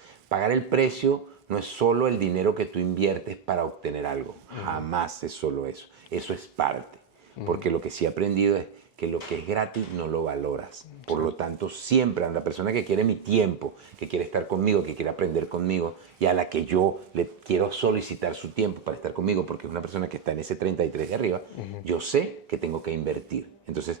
Pagar el precio no es solo el dinero que tú inviertes para obtener algo. Jamás es solo eso. Eso es parte. Porque lo que sí he aprendido es que lo que es gratis no lo valoras. Por lo tanto, siempre a la persona que quiere mi tiempo, que quiere estar conmigo, que quiere aprender conmigo, y a la que yo le quiero solicitar su tiempo para estar conmigo, porque es una persona que está en ese 33 de arriba, yo sé que tengo que invertir. Entonces,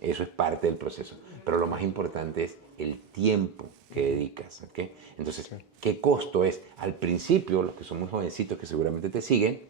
eso es parte del proceso. Pero lo más importante es el tiempo que dedicas, ¿ok? Entonces, ¿qué costo es? Al principio, los que son muy jovencitos, que seguramente te siguen,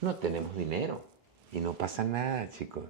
no tenemos dinero. Y no pasa nada, chicos.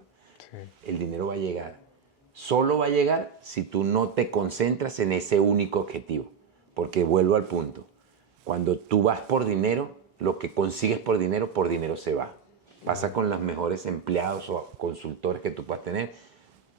Sí. El dinero va a llegar. Solo va a llegar si tú no te concentras en ese único objetivo. Porque vuelvo al punto. Cuando tú vas por dinero, lo que consigues por dinero se va. Pasa con los mejores empleados o consultores que tú puedas tener.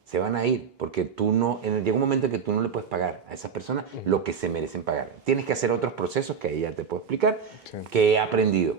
Se van a ir porque tú no, llega un momento en que tú no le puedes pagar a esas personas lo que se merecen pagar. Tienes que hacer otros procesos que ahí ya te puedo explicar, que he aprendido.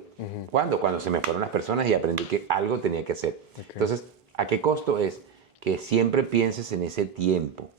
¿Cuándo? Cuando se me fueron las personas y aprendí que algo tenía que hacer. Entonces, ¿a qué costo es? Que siempre pienses en ese tiempo,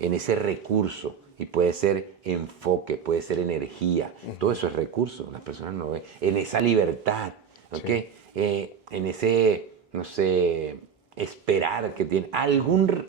en ese recurso. Y puede ser enfoque, puede ser energía. Todo eso es recurso. Las personas no ven. En esa libertad, ¿ok? En ese, no sé, esperar que tiene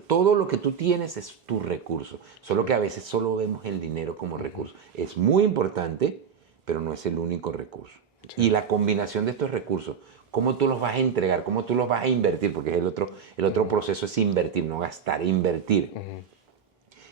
todo lo que tú tienes es tu recurso, solo que a veces solo vemos el dinero como recurso. Es muy importante, pero no es el único recurso. Y la combinación de estos recursos, cómo tú los vas a entregar, cómo tú los vas a invertir, porque es el otro proceso es invertir, no gastar, invertir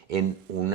en un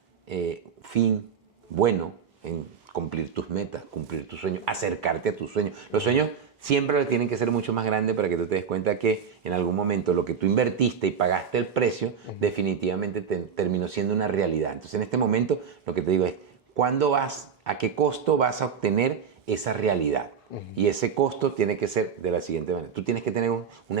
fin bueno, en cumplir tus metas, cumplir tus sueños, acercarte a tus sueños. Los sueños siempre tienen que ser mucho más grandes para que tú te des cuenta que en algún momento lo que tú invertiste y pagaste el precio definitivamente terminó siendo una realidad. Entonces en este momento lo que te digo es, ¿cuándo vas, a qué costo vas a obtener esa realidad? Y ese costo tiene que ser de la siguiente manera. Tú tienes que tener una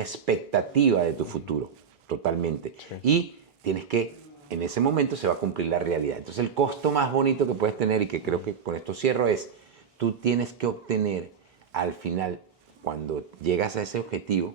expectativa de tu futuro, totalmente. Y tienes que, en ese momento se va a cumplir la realidad. Entonces el costo más bonito que puedes tener, y que creo que con esto cierro, es tú tienes que obtener al final, cuando llegas a ese objetivo,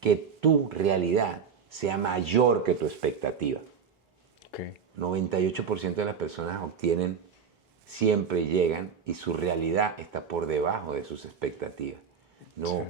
que tu realidad sea mayor que tu expectativa. 98% de las personas obtienen, siempre llegan, y su realidad está por debajo de sus expectativas. No.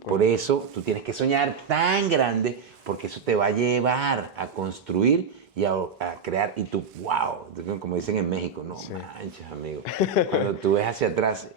Por eso tú tienes que soñar tan grande, porque eso te va a llevar a construir y a crear. Y tú, wow, como dicen en México, no manches, amigo. Cuando tú ves hacia atrás,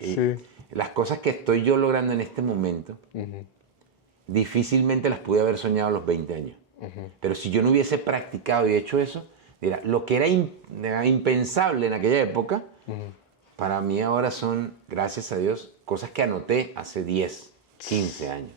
las cosas que estoy yo logrando en este momento, difícilmente las pude haber soñado a los 20 años. Pero si yo no hubiese practicado y hecho eso, lo que era impensable en aquella época, para mí ahora son, gracias a Dios, cosas que anoté hace 10, 15 años.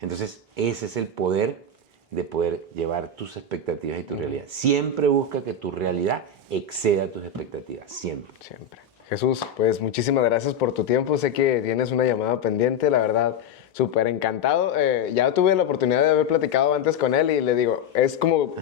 Entonces, ese es el poder de poder llevar tus expectativas y tu realidad. Siempre busca que tu realidad exceda tus expectativas, siempre. Siempre. Jesús, pues muchísimas gracias por tu tiempo. Sé que tienes una llamada pendiente, la verdad, súper encantado. Ya tuve la oportunidad de haber platicado antes con él y le digo, es como...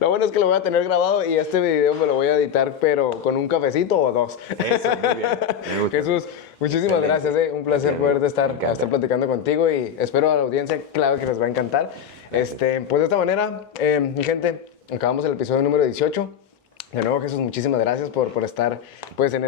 Lo bueno es que lo voy a tener grabado y este video me lo voy a editar, pero con un cafecito o dos. Eso, muy bien. Me gusta. Jesús, muchísimas gracias. Un placer poderte estar platicando contigo y espero a la audiencia, claro que les va a encantar. Pues de esta manera, mi gente, acabamos el episodio número 18. De nuevo, Jesús, muchísimas gracias por estar pues en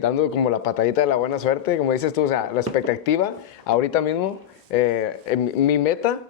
dando como la patadita de la buena suerte, como dices tú, o sea, la expectativa ahorita mismo, mi meta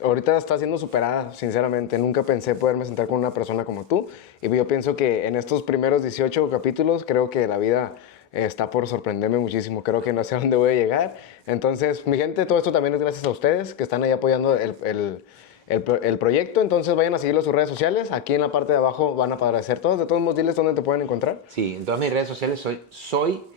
ahorita está siendo superada, sinceramente. Nunca pensé poderme sentar con una persona como tú, y yo pienso que en estos primeros 18 capítulos creo que la vida está por sorprenderme muchísimo. Creo que no sé a dónde voy a llegar. Entonces, mi gente, todo esto también es gracias a ustedes que están ahí apoyando el proyecto. Entonces vayan a seguirlo en sus redes sociales. Aquí en la parte de abajo van a aparecer todos. De todos modos, diles dónde te pueden encontrar. Sí, en todas mis redes sociales soy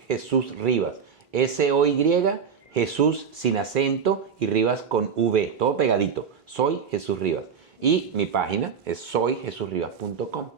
Jesús Rivas. S-O-Y, Jesús sin acento y Rivas con V. Todo pegadito. Soy Jesús Rivas. Y mi página es soyjesusrivas.com.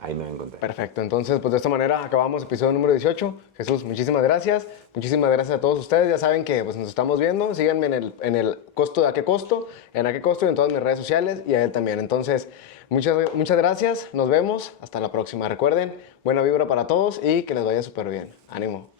Ahí me van a encontrar. Perfecto. Entonces, pues de esta manera acabamos episodio número 18. Jesús, muchísimas gracias. Muchísimas gracias a todos ustedes. Ya saben que pues, nos estamos viendo. Síganme en el costo de a qué costo. En a qué costo y en todas mis redes sociales. Y a él también. Entonces, muchas gracias. Nos vemos. Hasta la próxima. Recuerden, buena vibra para todos y que les vaya súper bien. Ánimo.